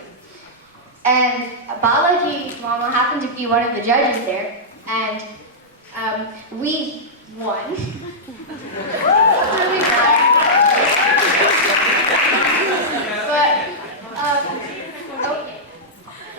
And Balaji Mama happened to be one of the judges there, and we won. Really bad. But, okay.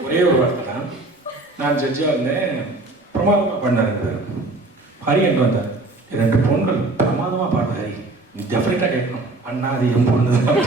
ஒரே ஒரு வார்த்தை தான். நான் ஜட்ஜாக இருந்தேன். பிரமாதமாக பண்ணார் 2 பேரும். ஹரி என்று வந்தார். 2 பொண்கள் பிரமாதமாக பாடுற ஹரி. நீ டெஃபினட்டாக கேட்கணும். அண்ணா அது என் பொண்ணு தான்.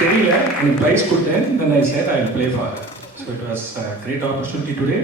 தெரியல நீ ப்ரைஸ் கொடுத்தேன். Then I said I will play for her. So it was a great opportunity today,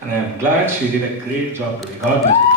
and I am glad she did a great job today. God bless you.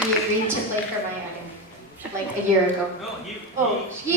He agreed to play for my item like a year ago. He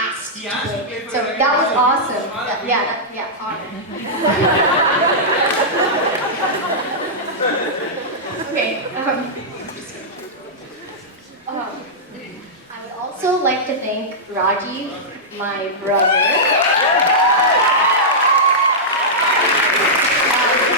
asked. He asked. So that was awesome. Honor. Okay. I would also like to thank Rajiv, my brother.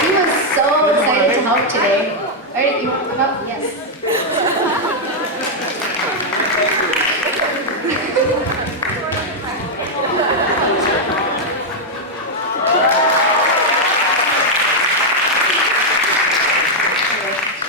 He was so excited help today. Alright, you want to come up? Yes.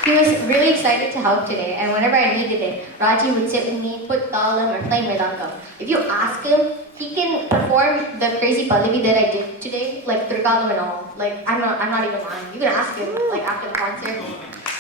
He was really excited to help today, and whenever I needed it, Raji would sit with me, put talam, or play Mridangam. If you ask him, he can perform the crazy Pallavi that I did today, like Trivandrum and all. Like, I'm not even lying. You can ask him, like, after the concert.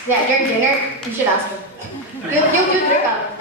Yeah, during dinner, you should ask him. He'll do Trivandrum.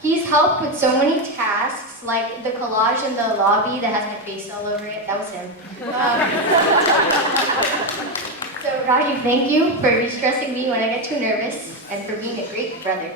He's helped with so many tasks, like the collage in the lobby that has my face all over it. That was him. So Raju, thank you for de-stressing me when I get too nervous and for being a great brother.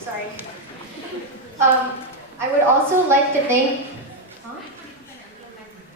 Sorry. I would also like to thank... Huh?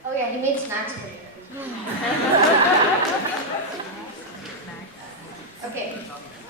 Oh yeah, he made snacks for me. Okay.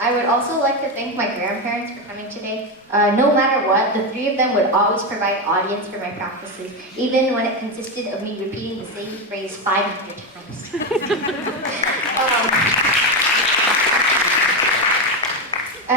I would also like to thank my grandparents for coming today. No matter what, the three of them would always provide audience for my practices, even when it consisted of me repeating the same phrase 500 times.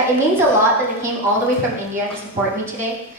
It means a lot that they came all the way from India to support me today.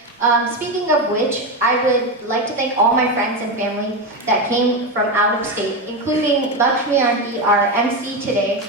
Speaking of which, I would like to thank all my friends and family that came from out of state, including Lakshmi Auntie, our MC today.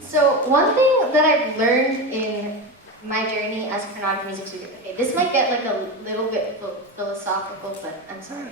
So one thing that I've learned in my journey as a Carnatic music student, okay, this might get like a little bit philosophical, but I'm sorry.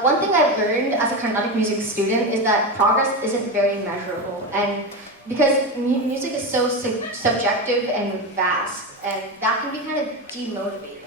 One thing I've learned as a Carnatic music student is that progress isn't very measurable, and because music is so subjective and vast, and that can be kind of demotivating.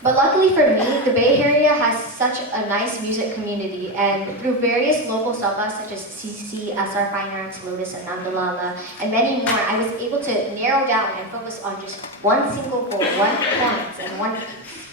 But luckily for me, the Bay Area has such a nice music community, and through various local sabhas such as CC, SR Fine Arts, Lotus, and Nandalala, and many more, I was able to narrow down and focus on just one single goal, one performance, and one piece.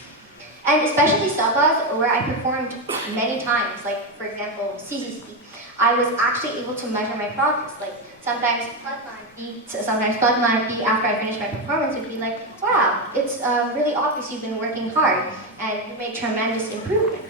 And especially sabhas where I performed many times, like for example, CCC, I was actually able to measure my progress. Like sometimes Padma after I finished my performance would be like, wow, it's really obvious you've been working hard and you made tremendous improvement,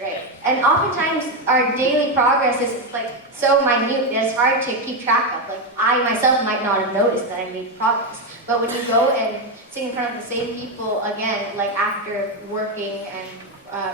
right? And oftentimes our daily progress is like so minute that it's hard to keep track of. Like I myself might not have noticed that I made progress, but when you go and sing in front of the same people again, like after working and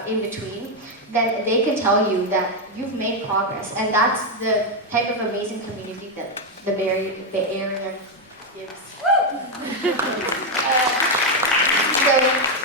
in between, then they can tell you that you've made progress, and that's the type of amazing community that the Bay Area gives. So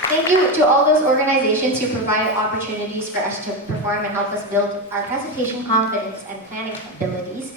thank you to all those organizations who provided opportunities for us to perform and help us build our presentation confidence and planning abilities.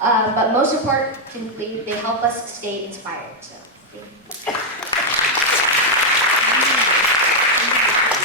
But most importantly, they help us stay inspired. So thank you.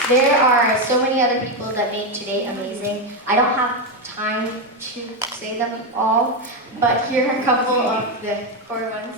There are so many other people that made today amazing. I don't have time to say them all, but here are a couple of the core ones.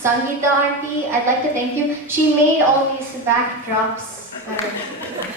Sangeeta Auntie, I'd like to thank you. She made all these backdrops that are,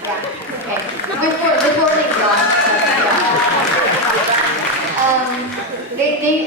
yeah, okay, before they dropped.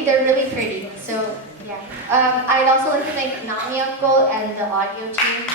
They're really pretty, so yeah. I'd also like to thank Nami Uncle and the audio team.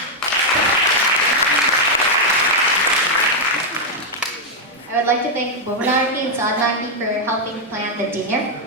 I would like to thank Bhuvana Auntie and Sadhana Auntie for helping plan the dinner.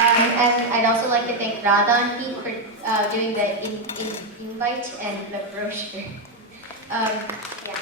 And I'd also like to thank Radha Auntie for doing the invite and the brochure. Yeah.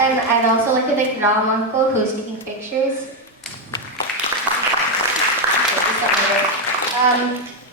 And I'd also like to thank Ram Uncle, who's taking pictures.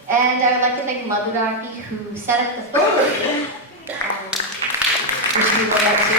And I would like to thank Madhura Auntie, who set up the photo booth, which we will get to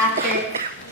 after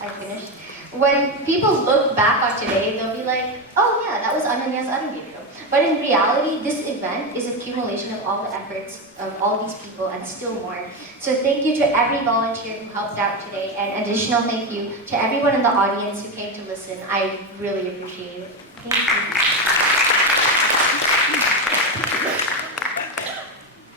I finish. When people look back on today, they'll be like, oh yeah, that was Ananya's Arangetram. But in reality, this event is an accumulation of all the efforts of all these people and still more. So thank you to every volunteer who helped out today, and additional thank you to everyone in the audience who came to listen. I really appreciate it. Thank you.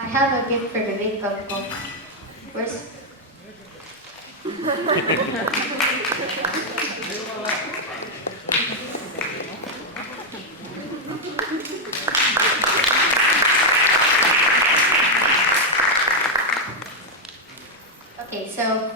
I have a gift for Vivek Kapko. Where's... Okay, so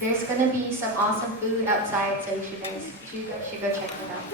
there's gonna be some awesome food outside, so you guys should go check it out.